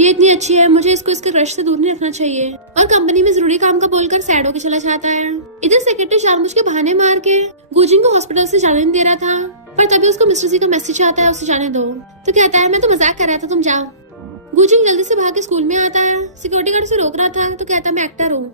ये इतनी अच्छी है, मुझे इसको इसके क्रश से दूर नहीं रखना चाहिए। और कंपनी में जरूरी काम का बोलकर सैड होकर चला जाता है। इधर सेक्रेटरी जानबूझ के बहाने मार के गुजिंग को हॉस्पिटल से जाने नहीं दे रहा था, पर तभी उसको मिस्टर जी का मैसेज आता है उसे जाने दो, तो कहता है मैं तो मजाक कर रहा था, तुम जाओ। गुजिंग जल्दी से भाग के स्कूल में आता है, सिक्योरिटी गार्ड से रोक रहा था तो कहता है मैं एक्टर हूँ।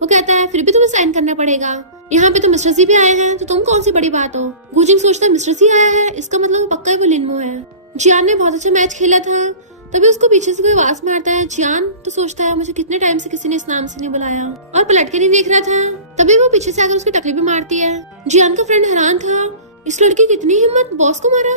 वो कहता है फिर भी तुम्हें साइन करना पड़ेगा, यहाँ पे तो मिस्टर जी भी आए हैं तो तुम कौन सी बड़ी बात हो। गुजिंग सोचता है मिस्टर जी आया है इसका मतलब वो पक्का ही वो लिनमो है। जियान ने बहुत अच्छा मैच खेला था, तभी उसको पीछे से कोई आवाज मारता है जियान, तो सोचता है मुझे कितने टाइम से किसी ने इस नाम से नहीं बुलाया, और पलट के नहीं देख रहा था। तभी वो पीछे से आकर उसकी टकली भी मारती है। जियान का फ्रेंड हैरान था, इस लड़की की इतनी हिम्मत, बॉस को मारा।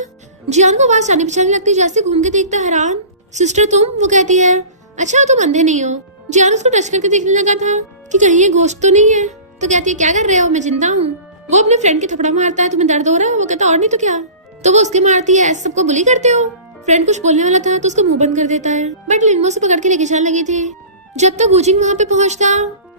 जियान को आवाज जाने पहचाने लगती, जैसे घूम के देखता हैरान, सिस्टर तुम? वो कहती है अच्छा तुम अंधे नहीं हो। जियान उसको टच करके देखने लगा था कि कहीं ये घोस्ट तो नहीं है, तो कहती है क्या कर रहे हो, मैं जिंदा हूँ। वो अपने फ्रेंड के थपड़ा मारता है, तुम्हें दर्द हो रहा है? वो कहता और नहीं तो क्या। तो वो उसके मारती है, ऐसे सबको बुली करते हो। फ्रेंड कुछ बोलने वाला था तो उसका मुंह बंद कर देता है, बट लिनमो से पकड़ के लेके जाने लगी थी। जब तक गुजिंग वहाँ पे पहुँचता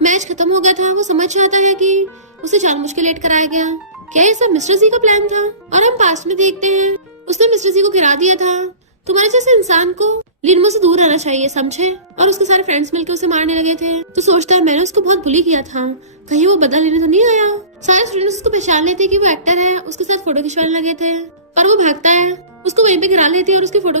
मैच खत्म हो गया था, वो समझ जाता है कि उसे जानबूझ के लेट कराया गया। क्या ये सब मिस्टर जी का प्लान था? और हम पास्ट में देखते हैं उसने मिस्टर जी को गिरा दिया था। तुम्हारे जैसे इंसान को लिनमो से दूर रहना चाहिए, समझे? और उसके सारे फ्रेंड्स मिलकर उसे मारने लगे थे, तो सोचता है मैंने उसको बहुत बुली किया था, कहीं वो बदला लेने तो नहीं आया। सारे स्टूडेंट्स उसको पहचान लेते कि वो एक्टर है, उसके साथ फोटो खिंचवाने लगे थे, पर वो भागता है, उसको वहीं पे गिरा लेते हैं और उसकी फोटो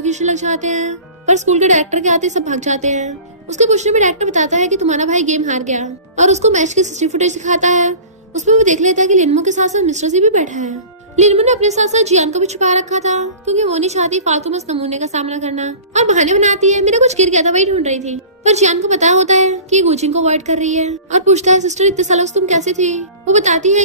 खींचने लग जाते हैं। पर स्कूल के डायरेक्टर के आते सब भाग जाते हैं। उसके पूछने में डायरेक्टर बताता है कि तुम्हारा भाई गेम हार गया, और उसको मैच की सीसीटीवी फुटेज दिखाता है। उसमें वो देख लेता है कि लिनमो के साथ साथ मिस्टर जी भी बैठा है। लिनमो ने अपने साथ साथ जियान को भी छुपा रखा था क्योंकि वो नहीं चाहती फालतू में इस नमूने का सामना करना, और बहाने बनाती है मेरा कुछ गिर गया था वही ढूंढ रही थी। पर जियान को पता होता है कि गुजिंग को अवॉइड कर रही है, और पूछता है सिस्टर इतने सालों से तुम कैसे थी? वो बताती है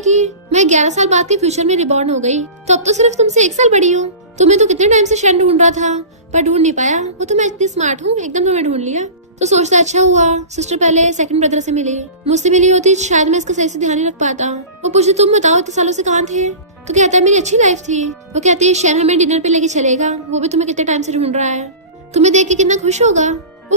कि मैं 11 साल बाद के फ्यूचर में रिबॉर्न हो गई, तो अब तो सिर्फ तुमसे 1 साल बड़ी हूँ। तुम्हें तो कितने टाइम से शेन ढूंढ रहा था पर ढूंढ नहीं पाया, वो तो मैं इतनी स्मार्ट हूँ एकदम तुम्हें ढूंढ लिया। तो सोचता अच्छा हुआ सिस्टर पहले सेकंड ब्रदर से मिली, मुझसे मिली होती शायद मैं इसका सही से ध्यान नहीं रख पाता। वो पूछे तुम बताओ इतने सालों से कहाँ थे? तो कहता है मेरी अच्छी लाइफ थी। वो कहती है शेन हमें डिनर पे लेके चलेगा, वो भी तुम्हें कितने टाइम से ढूंढ रहा है, तुम्हें देख के कितना खुश होगा। वो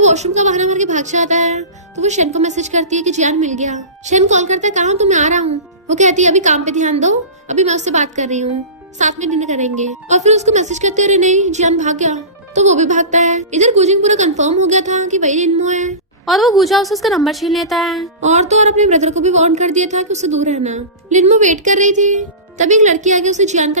वॉशरूम का बहाना मार के भाग जाता है, तो वो शेन को मैसेज करती है कि जियान मिल गया। शेन कॉल करता है कहाँ, तो मैं आ रहा हूँ। वो कहती है अभी काम पे ध्यान दो, अभी मैं उससे बात कर रही हूँ, साथ में डिनर करेंगे। और फिर उसको मैसेज करते अरे नहीं जियान भाग गया, तो वो भी भागता है। इधर गुजिंग पूरा कंफर्म हो गया था कि वही लिनमो है, और वो गुजा से उसका नंबर छीन लेता है, और तो और अपने ब्रदर को भी वार्न कर दिया था कि उससे दूर रहना। लिनमो वेट कर रही थी, तभी एक लड़की आके उसे जियान का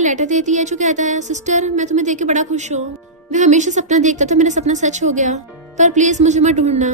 लेटर देती है जो कहता है सिस्टर मैं तुम्हें देख के बड़ा खुश हूँ, मैं हमेशा सपना देखता था, मेरा सपना सच हो गया, पर प्लीज मुझे मत ढूंढना,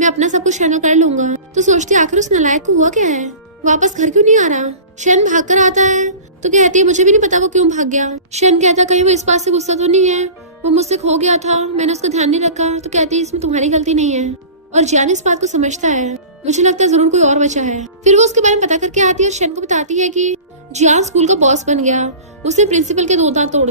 मैं अपना सब कुछ हैंडल कर लूंगा। तो सोचती आखिर उस नालायक को हुआ क्या है, वापस घर क्यों नहीं आ रहा? शेन भाग कर आता है तो कहती है मुझे भी नहीं पता वो क्यों भाग गया। शेन कहता कहीं वो इस बात से गुस्सा तो नहीं है, वो मुझसे खो गया था, मैंने उसका ध्यान नहीं रखा। तो कहती है इसमें तुम्हारी गलती नहीं है, और जियान इस बात को समझता है, मुझे लगता है जरूर कोई और बचा है। फिर वो उसके बारे में पता करके आती है और शेन को बताती है कि जियान स्कूल का बॉस बन गया, उसने प्रिंसिपल के 2 दांत तोड़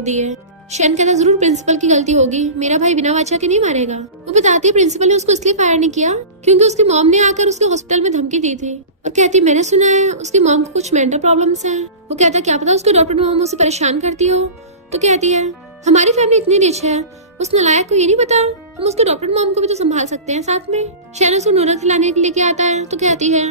दिए। शेन कहता जरूर प्रिंसिपल की गलती होगी, मेरा भाई बिना वजह के नहीं मारेगा। वो बताती है प्रिंसिपल ने उसको इसलिए फायर नहीं किया क्योंकि उसकी मॉम ने आकर उसके हॉस्पिटल में धमकी दी थी, और कहती मैंने सुना है उसकी मॉम को कुछ मेंटल प्रॉब्लम्स है। वो कहता क्या पता उसको डॉक्टर मॉम उसे परेशान करती हो। तो कहती है हमारी फैमिली इतनी रिच है, उस नालायक को ये नहीं पता हम उसके डॉक्टर मॉम को भी तो संभाल सकते हैं साथ में। शेन उसको नूडल खिलाने के लिए के आता है, तो कहती है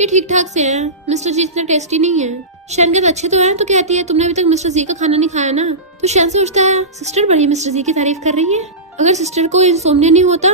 ये ठीक ठाक से है, मिस्टर जी इतना टेस्टी नहीं है। शेन कहता अच्छे तो है। तो कहती है तुमने अभी तक मिस्टर जी का खाना नहीं खाया ना। तो शेन सोचता है सिस्टर बड़ी मिस्टर जी की तारीफ कर रही है, अगर सिस्टर को इंसोम्निया नहीं होता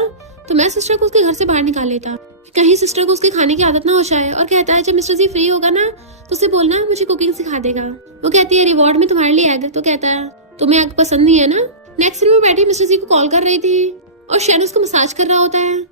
तो मैं सिस्टर को उसके घर से बाहर निकाल लेता, कहीं सिस्टर को उसके खाने की आदत ना हो जाए। और कहता है जब मिस्टर जी फ्री होगा ना तो उसे बोलना मुझे कुकिंग सिखा देगा। वो कहती है रिवॉर्ड में तुम्हारे लिए एग। तो कहता है तुम्हें एग पसंद नहीं है ना। नेक्स्ट रूम में बैठी मिस्टर जी को कॉल कर रही थी और शेन उसको मसाज कर रहा होता है।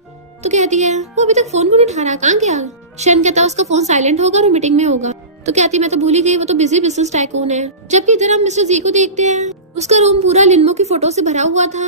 तो कहती है वो अभी तक फोन क्यों नहीं उठा रहा, कहाँ गया? शेन कहता है उसका फोन साइलेंट होगा और मीटिंग में होगा। तो कहती मैं तो भूल ही गई वो तो बिजी बिजनेस टाइकून है। जबकि इधर हम मिस्टर जी को देखते हैं, उसका रूम पूरा लिनमो की फोटो से भरा हुआ था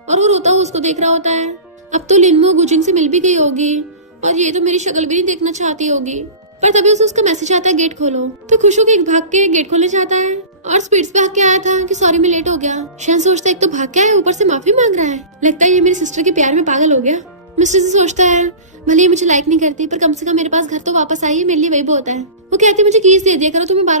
और वो रोता हुआ उसको देख रहा होता है। अब तो लिनमो गुजिंग से मिल भी गई होगी और ये तो मेरी शक्ल भी नहीं देखना चाहती होगी। पर तभी उसे उसका मैसेज आता है गेट खोलो। तो खुश होकर भाग के गेट खोलने जाता है और स्पीड से भाग के आया था कि सॉरी मैं लेट हो गया। शन सोचता है एक तो भाग के आया, ऊपर से माफी मांग रहा है, लगता है ये मेरी सिस्टर के प्यार में पागल हो गया। मिस्टर जी सोचता है भले ही मुझे लाइक नहीं करती पर कम से कम मेरे पास घर तो वापस आई है, मेरे लिए वही बहुत है। वो कहती है मुझे कीज दे दिया करो, तुम्हें बार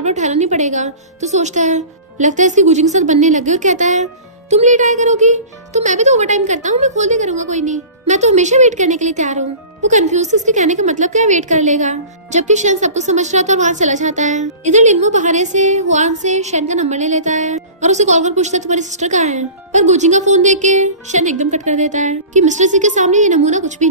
बार उठाना नहीं पड़ेगा। तो सोचता है लगता है इसकी गुजिंग के साथ बनने लग गई और कहता है तुम लेट आया करोगी तो मैं भी तो ओवर टाइम करता हूँ, मैं खोल दिया करूंगा, कोई नहीं, मैं तो हमेशा वेट करने के लिए तैयार हूँ। वो कंफ्यूज से उसके कहने का मतलब क्या वेट कर लेगा, जबकि शन सबको समझ रहा था और वहाँ चला जाता है। इधर लिनमो बहाने से हुआन से शन का नंबर ले लेता है और उसे कॉल कर पूछता है तुम्हारी सिस्टर कहाँ है। पर गुजिंग का फोन देख के शन एकदम कट कर देता है कि मिस्टर जी के सामने ये नमूना कुछ भी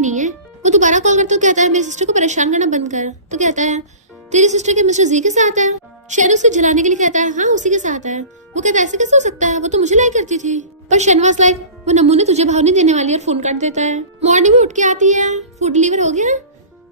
नहीं है। वो दोबारा कॉल करते कहता है मेरी सिस्टर को परेशान करना बंद कर। तो कहता है तेरी सिस्टर के मिस्टर जी के साथ है। शन उसे जलाने के लिए कहता है हाँ उसी के साथ है। वो कहता है ऐसे कैसे हो सकता है, वो तो मुझे लाइक करती थी। पर शनवास लाइक वो नमूने तुझे भाव नहीं देने वाली और फोन काट देता है। मॉर्निंग में उठ के आती है, फूड डिलीवर हो गया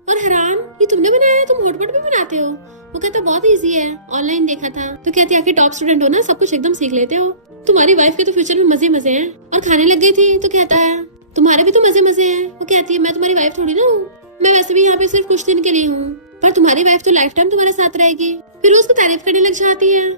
और हैरान ये तुमने बनाया है, तुम होटपट भी बनाते हो। वो कहता बहुत इजी है, ऑनलाइन देखा था। तो कहती है आखिर टॉप स्टूडेंट हो ना, सब कुछ एकदम सीख लेते हो। तुम्हारी वाइफ के तो फ्यूचर में मजे मजे हैं। और खाने लग गई थी तो कहता है तुम्हारे भी तो मजे मजे हैं। वो कहती है मैं तुम्हारी वाइफ थोड़ी ना हूँ, मैं वैसे भी यहाँ पे सिर्फ कुछ दिन के लिए हूँ, पर तुम्हारी वाइफ तो लाइफ टाइम तुम्हारे साथ रहेगी। फिर वो उसको तारीफ करने लग जाती है,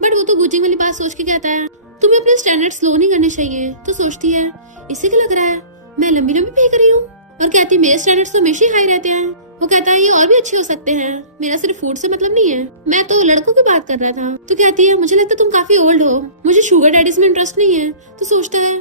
बट वो तो गुजिंग वाली बात सोच के कहता है तुम्हें अपने स्टैंडर्ड स्लो नहीं करने चाहिए। तो सोचती है इससे क्या लग रहा है मैं लंबी लंबी पे करी हूँ। और कहती है मेरे स्टैंडर्ड्स तो हमेशा ही हाई रहते हैं। वो कहता है ये और भी अच्छे हो सकते हैं, मेरा सिर्फ फूड से मतलब नहीं है, मैं तो लड़कों की बात कर रहा था। तो कहती है मुझे लगता है तुम काफी ओल्ड हो, मुझे शुगर डैडीज में इंटरेस्ट नहीं है। तो सोचता है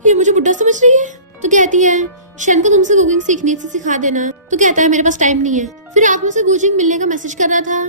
ये मुझे बुढ़ा समझ रही है। तो कहती है शन को तुमसे कुकिंग सीखनी से सिखा देना। तो कहता है मेरे पास टाइम नहीं है। फिर रात में से गुजिंग मिलने का मैसेज कर रहा था,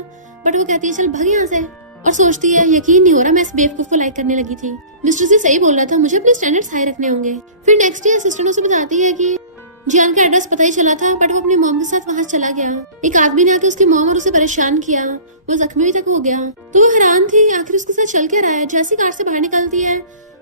बट वो कहती है चल भाग यहाँ से। और सोचती है यकीन नहीं हो रहा मैं इस बेवकूफ को लाइक करने लगी थी, मिस्टर से सही बोल रहा था, मुझे अपने स्टैंडर्ड्स हाई रखने होंगे। फिर नेक्स्ट डे असिस्टेंट उसे बताती है कि जियान का एड्रेस पता ही चला था, बट वो अपनी मॉम के साथ वहाँ चला गया। एक आदमी ने आके उसकी मॉम और उसे परेशान किया, वो जख्मी तक हो गया। तो वो हैरान थी आखिर उसके साथ चल क्या रहा है। जैसी कार से बाहर निकलती है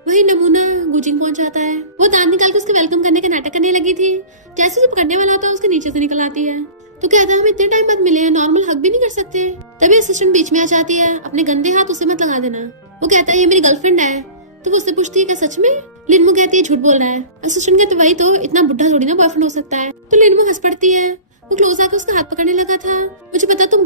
वही नमूना गुजिंग पहुंच जाता है। वो दांत निकाल के उसके वेलकम करने का नाटक करने लगी थी, जैसे उसे पकड़ने वाला होता है उसके नीचे से निकल आती है। तो कहता है हम इतने टाइम बाद मिले हैं, नॉर्मल हक भी नहीं कर सकते। तभी असिस्टेंट बीच में आ जाती है, अपने गंदे हाथ उसे मत लगा देना। वो कहता है ये मेरी गर्लफ्रेंड है। तो वो उससे पूछती है क्या सच में। लिनमो कहती है झूठ बोल रहा है। असिस्टेंट कहते वही तो, इतना बुढ़ा थोड़ी ना बॉयफ्रेंड हो सकता है। तो लिनमो हंस पड़ती है। वो क्लोज आकर उसका हाथ पकड़ने लगा था। मुझे पता तुम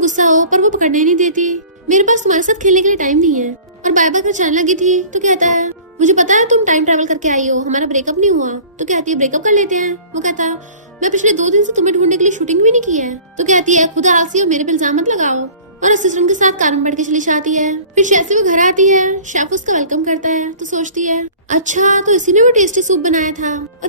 गुस्सा हो पर वो पकड़ने ही नहीं देती, मेरे पास तुम्हारे साथ खेलने के लिए टाइम नहीं है। और बाय बाय कर जाने लगी थी। तो कहता है मुझे पता है तुम टाइम ट्रेवल करके आई हो, हमारा ब्रेकअप नहीं हुआ। तो कहती है ब्रेकअप कर लेते हैं। वो कहता है मैं पिछले 2 दिन से तुम्हें ढूंढने के लिए शूटिंग भी नहीं की है। तो कहती है खुदा आलसी हो, मेरे पे इल्जाम मत लगाओ। और असिस्टेंट के साथ कार में बैठ के चली जाती है। फिर जैसे वो घर आती है शेफ उसका वेलकम करता है। तो सोचती है अच्छा तो इसी ने वो टेस्टी सूप बनाया था। और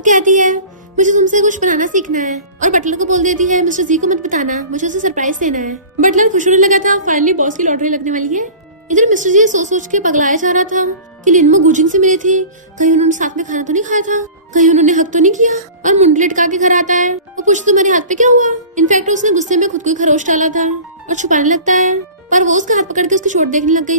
कहती है मुझे तुमसे कुछ बनाना सीखना है। और बटलर को बोल देती है मिस्टर जी को मत बताना, मुझे उसे सरप्राइज देना है। बटलर खुश होने लगा था, फाइनली बॉस की लॉटरी लगने वाली है। इधर मिस्टर जी सोच के पगलाया जा रहा था कि लिनमो गुजिंग से मिली थी, कहीं उन्होंने साथ में खाना तो नहीं खाया था, कहीं उन्होंने हक तो नहीं किया। और मुंड लटका के घर आता है। वो पूछता तुम्हारे हाथ पे क्या हुआ। इनफैक्ट उसने गुस्से में खुद को खरोश डाला था और छुपाने लगता है, पर वो उसका हाथ पकड़ के उसकी चोट देखने लग गई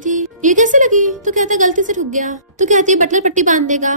थी। ये कैसे लगी। तो कहता है गलती से ठुक गया। तो कहती है बटलर पट्टी बांध देगा,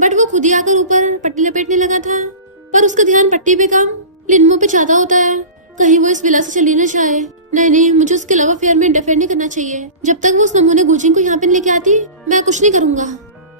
बट वो खुद ही आकर ऊपर पट्टी लपेटने लगा था, पर उसका ध्यान पट्टी पे कम लिनमो पे ज्यादा होता है, कहीं वो इस विला से चली न जाए। नहीं मुझे उसके लव अफेयर में इंटरफेयर नहीं करना चाहिए। जब तक वो उस नमूने गुजिंग को यहाँ पे लेके आती मैं कुछ नहीं करूंगा।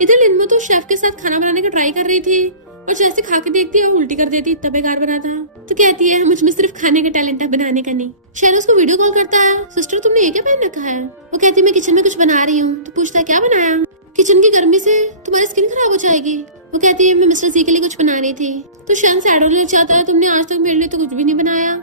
इधर लिनमो तो शेफ के साथ खाना बनाने का ट्राई कर रही थी और जैसे खा के देखती है उल्टी कर देती, इतना बेकार बना था। तो कहती है मुझ में सिर्फ खाने का टैलेंट है, बनाने का नहीं। शहर उसको वीडियो कॉल करता है, सिस्टर तुमने ये क्या पहन रखा है। वो कहती है मैं किचन में कुछ बना रही हूँ। तो पूछता है क्या बनाया। किचन की गर्मी से तुम्हारी स्किन खराब हो जाएगी। वो कहती है मैं मिस्टर जी के लिए कुछ बना रही थी। तो शन सैड होने लग जाता है, तुमने आज तक मेरे लिए तो कुछ भी नहीं बनाया।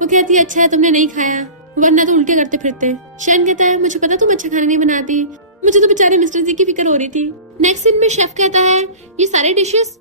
वो कहती है अच्छा है तुमने नहीं खाया, वरना तो उल्टे करते फिरते। शन कहता है मुझे पता तुम अच्छा खाना नहीं बनाती, मुझे तो बेचारे मिस्टर जी की फिक्र हो रही थी। नेक्स्ट सीन में शेफ कहता है ये सारे डिशेस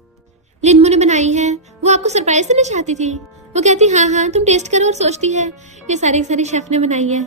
लिनमो ने बनाई है, वो आपको सरप्राइज देना चाहती थी। वो कहती हाँ तुम टेस्ट करो। और सोचती है ये सारी शेफ ने बनाई है।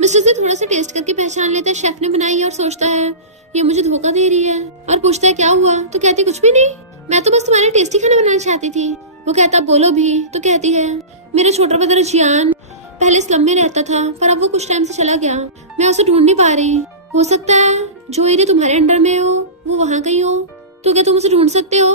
मिस्टर जी थोड़ा सा टेस्ट करके पहचान लेता है शेफ ने बनाई है और सोचता है ये मुझे धोखा दे रही है। और पूछता है क्या हुआ। तो कहती कुछ भी नहीं, मैं तो बस तुम्हारा टेस्टी खाना बनाना चाहती थी। वो कहता बोलो भी। तो कहती है मेरा छोटा ब्रदर जियान पहले स्लम में रहता था, पर अब वो कुछ टाइम से चला गया, मैं उसे ढूंढ नहीं पा रही। हो सकता है जो एरिया तुम्हारे अंडर में हो वो वहाँ कहीं हो, तो क्या तुम उसे ढूंढ सकते हो।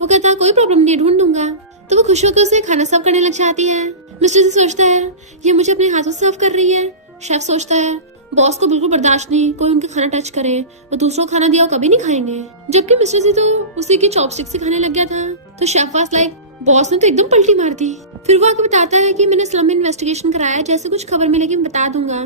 वो कहता कोई प्रॉब्लम नहीं, ढूंढ दूंगा। तो वो खुश होकर उसे खाना सर्व करने लग जाती है। मिस्टर जी सोचता है ये मुझे अपने हाथों से सर्व कर रही है। शेफ सोचता है बॉस को बिल्कुल बर्दाश्त नहीं कोई उनके खाना टच करे, वो दूसरों को खाना दिया कभी नहीं खाएंगे। जबकि मिस्टर जी तो उसी की चॉपस्टिक से खाने लग गया था। तो शेफ वाज लाइक बॉस ने तो एकदम पलटी मार दी। फिर वो आके बताता है कि मैंने स्लम में इन्वेस्टिगेशन कराया, जैसे कुछ खबर मिलेगी मैं बता दूंगा।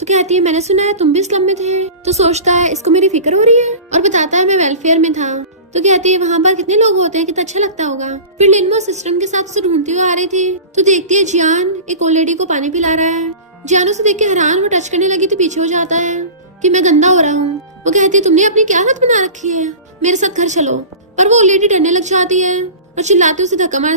तो कहती है मैंने सुना है तुम भी स्लम में थे। तो सोचता है इसको मेरी फिक्र हो रही है और बताता है मैं वेलफेयर में था। तो कहती है वहाँ पर कितने लोग होते हैं, कितना अच्छा लगता होगा। फिर लिनमा सिस्टम के साथ उसे ढूंढती हुई आ रही थी तो देखती है जियान एक ओल्ड लेडी को पानी पिला रहा है। जियान उसे देख के हैरान, वो टच करने लगी तो पीछे हो जाता है कि मैं गंदा हो रहा हूँ। वो कहती है तुमने अपनी क्या हालत बना रखी है, मेरे साथ घर चलो। पर वो ओल्ड लेडी डरने लग जाती है और चिल्लाते उसे धक्का मार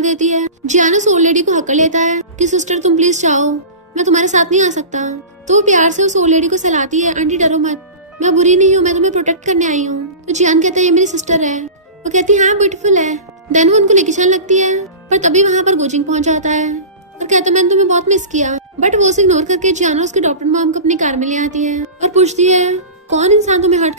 देती है। जियान उस ओल्ड लेडी को हक लेता है कि सिस्टर तुम प्लीज जाओ, मैं तुम्हारे साथ नहीं आ सकता। तो वो प्यार से उस ओल्ड लेडी को सहलाती है, आंटी डरो मत, मैं बुरी नहीं हूँ, मैं तुम्हें प्रोटेक्ट करने आई हूँ। तो जियान कहता है ये मेरी सिस्टर है। वो कहती है हाँ ब्यूटीफुल है। देन वो उनको लेके चलने लगती है पर तभी वहाँ पर गोजिंग पहुंच जाता है और कहता है मैंने तुम्हें बहुत मिस किया। बट वो उसे इग्नोर करके जियान उसके डॉक्टर मॉम को अपनी कार में ले आती है और पूछती है कौन इंसान तुम्हें हर्ट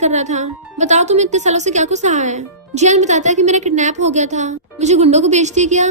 कर रहा था, बताओ तुम्हें इतने सालों से क्या कुछ सहा है। जियान बताता है कि मेरा किडनैप हो गया था, मुझे गुंडों को बेच दिया गया,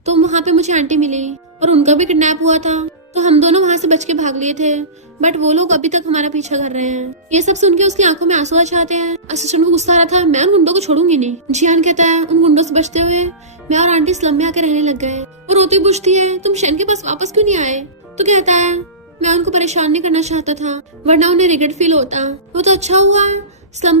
तो वहाँ पे मुझे आंटी मिली और उनका भी किडनैप हुआ था, तो हम दोनों वहाँ से बच के भाग लिए थे। बट वो लोग अभी तक हमारा पीछा कर रहे हैं। ये सब सुन के उसकी आंखों में आंसू आ जाते हैं। असिस्टेंट को गुस्सा आ रहा था, मैं उन गुंडों को छोड़ूंगी नहीं। जियान कहता है उन गुंडों से बचते हुए मैं और आंटी स्लम में आके रहने लग गए। वो रोती पूछती है तुम शेन के पास वापस क्यों नहीं आए। तो कहता है मैं उनको परेशान नहीं करना चाहता था, वरना उन्हें रिग्रेट फील होता। वो तो अच्छा हुआ स्लम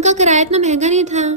का किराया इतना महंगा नहीं था,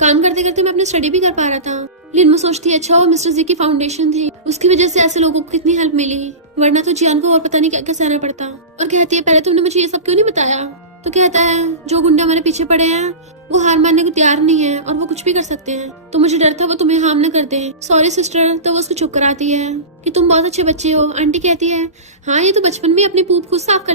काम करते करते मैं अपनी स्टडी भी कर पा रहा था। लिनमा सोचती है अच्छा वो मिस्टर जी की फाउंडेशन थी, उसकी वजह से ऐसे लोगों को कितनी हेल्प मिली, वरना तो जियान को और पता नहीं क्या क्या सहना पड़ता। और कहती है पहले तुमने मुझे ये सब क्यों नहीं बताया। तो कहता है जो गुंडे हमारे पीछे पड़े हैं वो हार मानने को तैयार नहीं है और वो कुछ भी कर सकते हैं, तो मुझे डर था वो तुम्हें हार्म न कर दे। Sorry sister. तो वो उसको चुप कराती है कि तुम बहुत अच्छे बच्चे हो। आंटी कहती है हाँ ये तो बचपन में अपनी पूप खुद साफ कर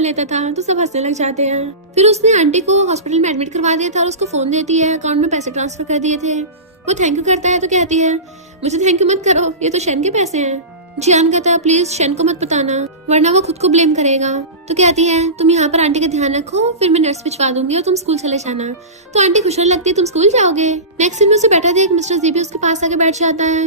लेता था। तो सब हंसने लग जाते हैं। फिर उसने आंटी को हॉस्पिटल में एडमिट करवा दिया था और उसको फोन देती है, अकाउंट में पैसे ट्रांसफर कर दिए थे। वो थैंक यू करता है तो कहती है मुझे थैंक यू मत करो, ये तो शेन के पैसे हैं। जियान कहता है प्लीज शेन को मत बताना वरना वो खुद को ब्लेम करेगा। तो कहती है तुम यहाँ पर आंटी का ध्यान रखो, फिर मैं नर्स भिजवा दूंगी और तुम स्कूल चले जाना। तो आंटी खुश होने लगती है तुम स्कूल जाओगे। नेक्स्ट दिन में उसे बैठा देख मिस्टर जी भी उसके पास आके बैठ जाता है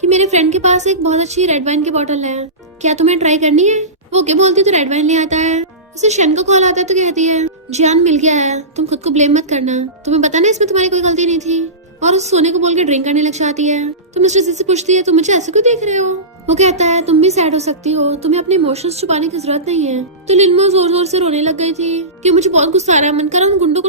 कि मेरे फ्रेंड के पास एक बहुत अच्छी रेड वाइन की बोतल है, क्या तुम्हें ट्राई करनी है। वो क्या बोलती तो रेड वाइन ले आता है। उसे शेन का कॉल आता है तो कहती है जियान मिल गया है, तुम खुद को ब्लेम मत करना, तुम्हें पता ना इसमें तुम्हारी कोई गलती नहीं थी। और उस सोने को बोल के ड्रिंक करने लग जाती है। तो मिस्टर जी से पूछती है तुम मुझे ऐसे क्यों देख रहे हो। वो कहता है तुम भी सैड हो सकती हो, तुम्हें अपने इमोशंस छुपाने की जरूरत नहीं है। तो लिनमा जोर जोर से रोने लग गई थी कि मुझे बहुत गुस्सा आ रहा है, मन कर रहा उन गुंडों को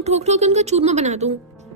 ठोक ठोक के उनका चूरमा बना दूं।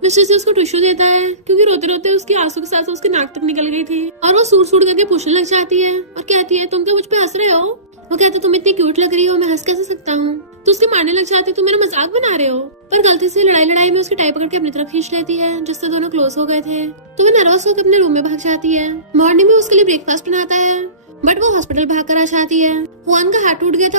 मिस्टर जी उसको टिश्यू देता है क्योंकि रोते रोते उसके आंसू के साथ उसके नाक तक निकल गई थी। और वो सूट सूट करके पूछने लग जाती है और कहती है तुम क्या मुझ पे हंस रहे हो। वो कहता तुम इतनी क्यूट लग रही हो, मैं हंस कैसे सकता हूँ। तो उसके मारने लग जाती तुम मेरा मजाक बना रहे हो। पर गलती से लड़ाई में उसकी टाई पकड़ के अपनी तरफ खींच लेती है, जिससे दोनों क्लोज हो गए थे। तो वो नर्वस होकर अपने रूम में भाग जाती है। मॉर्निंग में उसके लिए ब्रेकफास्ट बनाता है बट वो हॉस्पिटल भाग कर आ जाती है। हुआन का हाथ टूट गया था,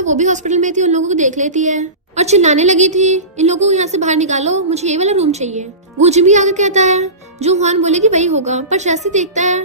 वो भी हॉस्पिटल में थी, उन लोगों को देख लेती है और चिल्लाने लगी थी इन लोगों को यहाँ से बाहर निकालो, मुझे ये वाला रूम चाहिए। गुजी भी आगे कहता है जो हुआन बोलेगी वही होगा। पर जैसे देखता है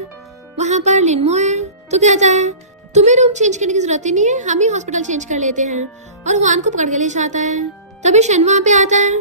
वहाँ पर लिनमो है तो कहता है तुम्हें रूम चेंज करने की जरूरत ही नहीं है, हम ही हॉस्पिटल चेंज कर लेते हैं। और हुआन को पकड़ के ले जाता है। तभी शन वहाँ पे आता है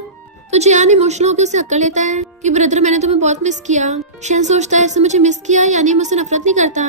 तो जियान इमोशनल होकर उसे हक्का लेता है कि ब्रदर मैंने तुम्हें बहुत मिस किया। शन सोचता है इसने मुझे मिस किया यानी मुझसे नफरत नहीं करता,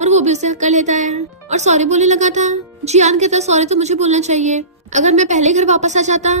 और वो भी उसे हक्का लेता है और सॉरी बोलने लगा था। जियान कहता है सॉरी तो मुझे बोलना चाहिए, अगर मैं पहले घर वापस आ जाता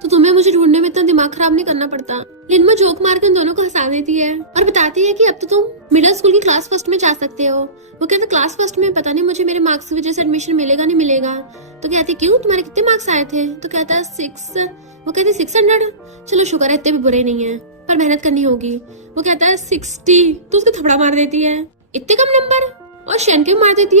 तो तुम्हें मुझे ढूंढने में इतना दिमाग खराब नहीं करना पड़ता। लिनमा जोक मार कर दोनों को हंसा देती है और बताती है कि अब तो तुम मिडिल स्कूल की क्लास फर्स्ट में जा सकते हो। वो कहता क्लास फर्स्ट में पता नहीं मुझे मेरे मार्क्स की वजह से एडमिशन मिलेगा नहीं मिलेगा। तो कहती क्यों तुम्हारे कितने मार्क्स आए थे। तो कहता है 6। वो कहती 600। चलो शुक्र है इतने भी बुरे नहीं है, पर मेहनत करनी होगी। वो कहता है 60। तो उसको थपड़ा मार देती है इतने कम नंबर, और शेन के मार देती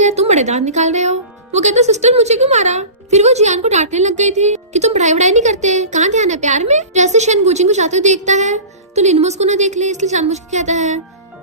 है तुम बड़े दांत निकाल रहे हो। वो कहता सिस्टर मुझे क्यों मारा। फिर वो जियान को डांटने लग गई थी कि तुम पढ़ाई वढ़ाई नहीं करते, कहाँ ध्यान है प्यार में। जैसे शेन गुजिंग को जाते हुए देखता है तो लिनमा उसको न देख ले इसलिए जानबूझ के कहता है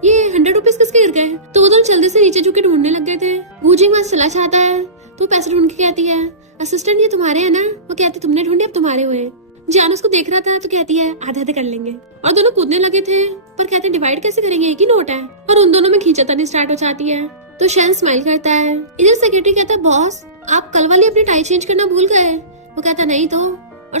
ये 100 रुपीज किसके गिर गए। तो वो दोनों जल्दी से नीचे झुक के ढूंढने लग गए थे। गुजिंग वहां चला जाता है तो पैसे ढूंढ के कहती है असिस्टेंट ये तुम्हारे है ना। वो कहती तुमने ढूंढे अब तुम्हारे हुए। जियान उसको देख रहा था तो कहती है आधे आधे कर लेंगे, और दोनों कूदने लगे थे पर कहते डिवाइड कैसे करेंगे, एक ही नोट है। और उन दोनों में खींचातानी स्टार्ट हो जाती है। तो शेन स्माइल करता है। इधर सेक्रेटरी कहता है बॉस आप कल वाली अपनी टाई चेंज करना भूल गए। वो कहता नहीं तो, और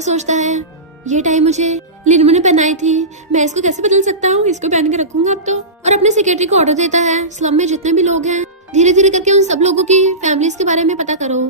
सोचता है ये टाई मुझे लिनमा ने पहनाई थी, मैं इसको कैसे बदल सकता हूँ, इसको पहन के रखूंगा अब तो। और अपने सेक्रेटरी को ऑर्डर देता है स्लम में जितने भी लोग हैं धीरे धीरे करके उन सब लोगों की फैमिलीज के बारे में पता करो।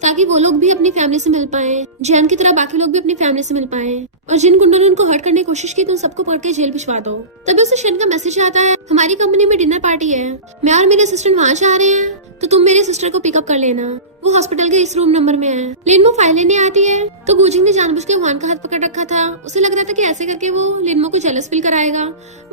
ताकि वो लोग भी अपनी फैमिली से मिल पाए, जियान की तरह बाकी लोग भी अपनी फैमिली से मिल पाए। और जिन गुंडों ने उनको हर्ट करने की कोशिश की तो उन सबको पकड़ के जेल भिजवा दो। तभी उसे शन का मैसेज आता है, हमारी कंपनी में डिनर पार्टी है, मैं और मेरे असिस्टेंट वहाँ जा रहे हैं, तो तुम मेरे सिस्टर को पिकअप कर लेना, वो हॉस्पिटल के इस रूम नंबर में है। लिनमो फाइल लेने आती है तो गुजिंग ने जानबूझ के हुआन का हाथ पकड़ रखा था। उसे लग रहा था कि ऐसे करके वो लिनमो को जेलस फील कराएगा,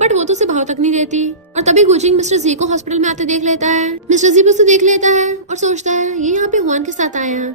बट वो तो उसे भाव तक नहीं देती। और तभी गुजिंग मिस्टर जी को हॉस्पिटल में आते देख लेता है। मिस्टर जी भी उसे देख लेता है और सोचता है ये यहाँ पे हुआन के साथ आया है।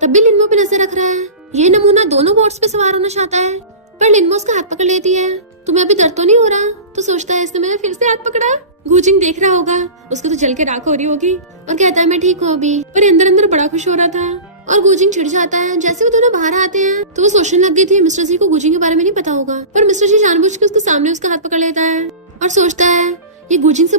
तब भी लिनमो पे नजर रख रहा है। ये नमूना दोनों बोट्स पे सवार होना चाहता है, पर लिनमो उसका हाथ पकड़ लेती है। तुम्हें अभी दर्द तो नहीं हो रहा? तो सोचता है इसने मैंने फिर से हाथ पकड़ा। गुजिंग देख रहा होगा, उसको तो जल के राख हो रही होगी और कहता है मैं ठीक हूँ अभी, पर अंदर अंदर बड़ा खुश हो रहा था। और गुजिंग चिढ़ जाता है। जैसे वो दोनों बाहर आते हैं तो वो सोचने लग गई थी मिस्टर जी को गुजिंग के बारे में नहीं पता होगा, पर मिस्टर जी जानबूझ के उसके सामने उसका हाथ पकड़ लेता है और सोचता है ये गुजिंग से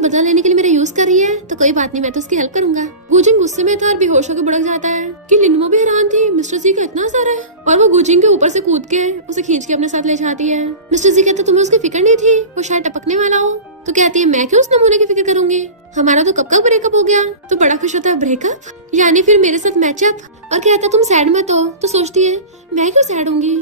बदला लेने के लिए मेरा यूज कर रही है, तो कोई बात नहीं, मैं तो उसकी हेल्प करूंगा। गुजिंग गुस्से में था और बेहोश होकर भड़क जाता है कि लिनमो भी हैरान थी मिस्टर जी का इतना सारा है, और वो गुजिंग के ऊपर से कूद के उसे खींच के अपने साथ ले जाती है। मिस्टर जी कहते तुम्हें उसकी फिक्र नहीं थी, वो शायद टपकने वाला हो। तो कहती है मैं क्यों उस नमूने की फिक्र करूंगी, हमारा तो कब का ब्रेकअप हो गया। तो बड़ा खुश होता है ब्रेकअप, यानी फिर मेरे साथ मैचअप। और कहता तुम सैड मत हो। तो सोचती है मैं क्यों सैड होंगी,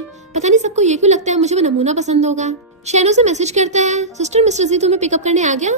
पता नहीं सबको ये क्यों लगता है मुझे वो नमूना पसंद होगा। शैनो से मैसेज करता है सिस्टर मिस्टर जी तुम्हें पिकअप करने आ गया।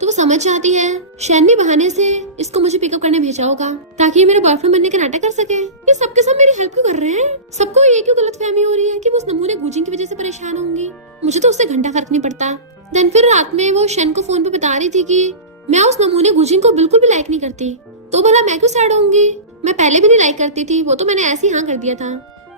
तो वो समझ जाती है शैन ने बहाने से इसको मुझे पिकअप करने भेजा होगा ताकि ये मेरे बॉयफ्रेंड बनने का नाटक कर सके। ये सबके सब मेरी हेल्प क्यों कर रहे हैं? सबको ये क्यों गलतफहमी हो रही है कि वो उस नमूने गुजिंग की वजह से परेशान होंगी, मुझे तो उससे घंटा फर्क नहीं पड़ता। देन फिर रात में वो शैन को फोन पे बता रही थी कि मैं उस नमूने गुजिंग को बिल्कुल भी लाइक नहीं करती, तो भला मैं क्यों सैड होंगी, मैं पहले भी नहीं लाइक करती थी, वो तो मैंने ऐसे ही हाँ कर दिया था।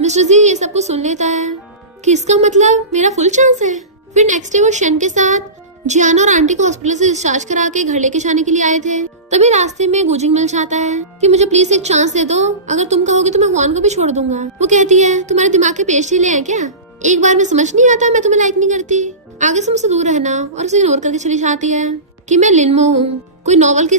मिस्टर जी ये सब कुछ सुन लेता है कि इसका मतलब मेरा फुल चांस है। फिर नेक्स्ट डे वो शैन के साथ जियाना और आंटी को हॉस्पिटल से डिस्चार्ज करा के घर लेके जाने के लिए आए थे। तभी रास्ते में गुजिंग मिल जाता है कि मुझे प्लीज एक चांस दे दो, अगर तुम कहोगे तो मैं हुआन को भी छोड़ दूंगा। वो कहती है तुम्हारे दिमाग के पेश ले हैं क्या, एक बार में समझ नहीं आता मैं तुम्हें लाइक नहीं करती, आगे से मुझसे दूर रहना। और उसे इग्नोर करके चली जाती है कि मैं लिनमो हूँ, कोई नॉवल की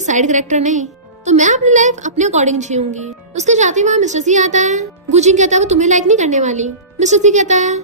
साइड कैरेक्टर नहीं, तो मैं अपनी लाइफ अपने अकॉर्डिंग जीऊंगी। उसके जाते वहाँ मिस्टर सी आता है। गुजिंग कहता है वो तुम्हें लाइक नहीं करने वाली। मिस्टर सी कहता है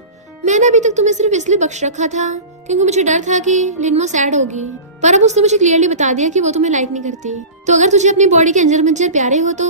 मैंने अभी तक तुम्हें सिर्फ इसलिए बख्श रखा था क्योंकि मुझे डर था कि लिनमो सैड होगी, पर अब उसने मुझे क्लियरली बता दिया कि वो तुम्हें लाइक नहीं करती। तो अगर तुझे अपनी बॉडी के अंजर मंजर प्यारे हो तो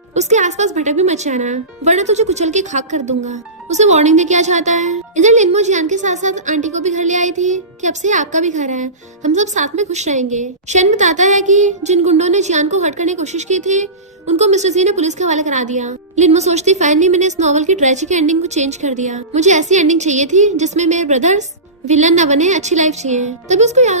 उसके आसपास भटक भी मत जाना, वरना तुझे कुचल के खाक कर दूंगा। उसे वार्निंग देके आ जाता है। इधर लिनमो जियान के साथ साथ आंटी को भी घर ले आई थी कि अब से आपका भी घर है, हम सब साथ में खुश रहेंगे। शैन बताता है कि जिन गुंडों ने जियान को हर्ट करने की कोशिश की थी उनको मिस्टर जी ने पुलिस के हवाले करा दिया। लिनमो सोचती फाइनली मैंने इस नॉवल की ट्रेजिक एंडिंग को चेंज कर दिया, मुझे ऐसी एंडिंग चाहिए थी जिसमें मेरे ब्रदर्स विलन न बने, अच्छी लाइफ चाहिए। तभी उसको याद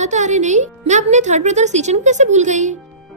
आता अरे नहीं मैं अपने थर्ड ब्रदर सीचन को कैसे भूल गई।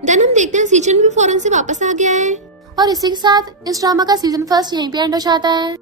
देन हम देखते हैं सीचन भी फौरन से वापस आ गया है। और इसी के साथ इस ड्रामा का सीजन फर्स्ट यहीं पे एंड हो जाता है।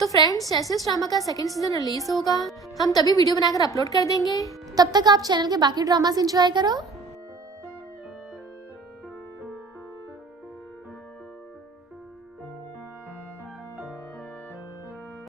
तो फ्रेंड्स जैसे इस ड्रामा का सेकंड सीजन रिलीज होगा हम तभी वीडियो बनाकर अपलोड कर देंगे। तब तक आप चैनल के बाकी ड्रामास एंजॉय करो।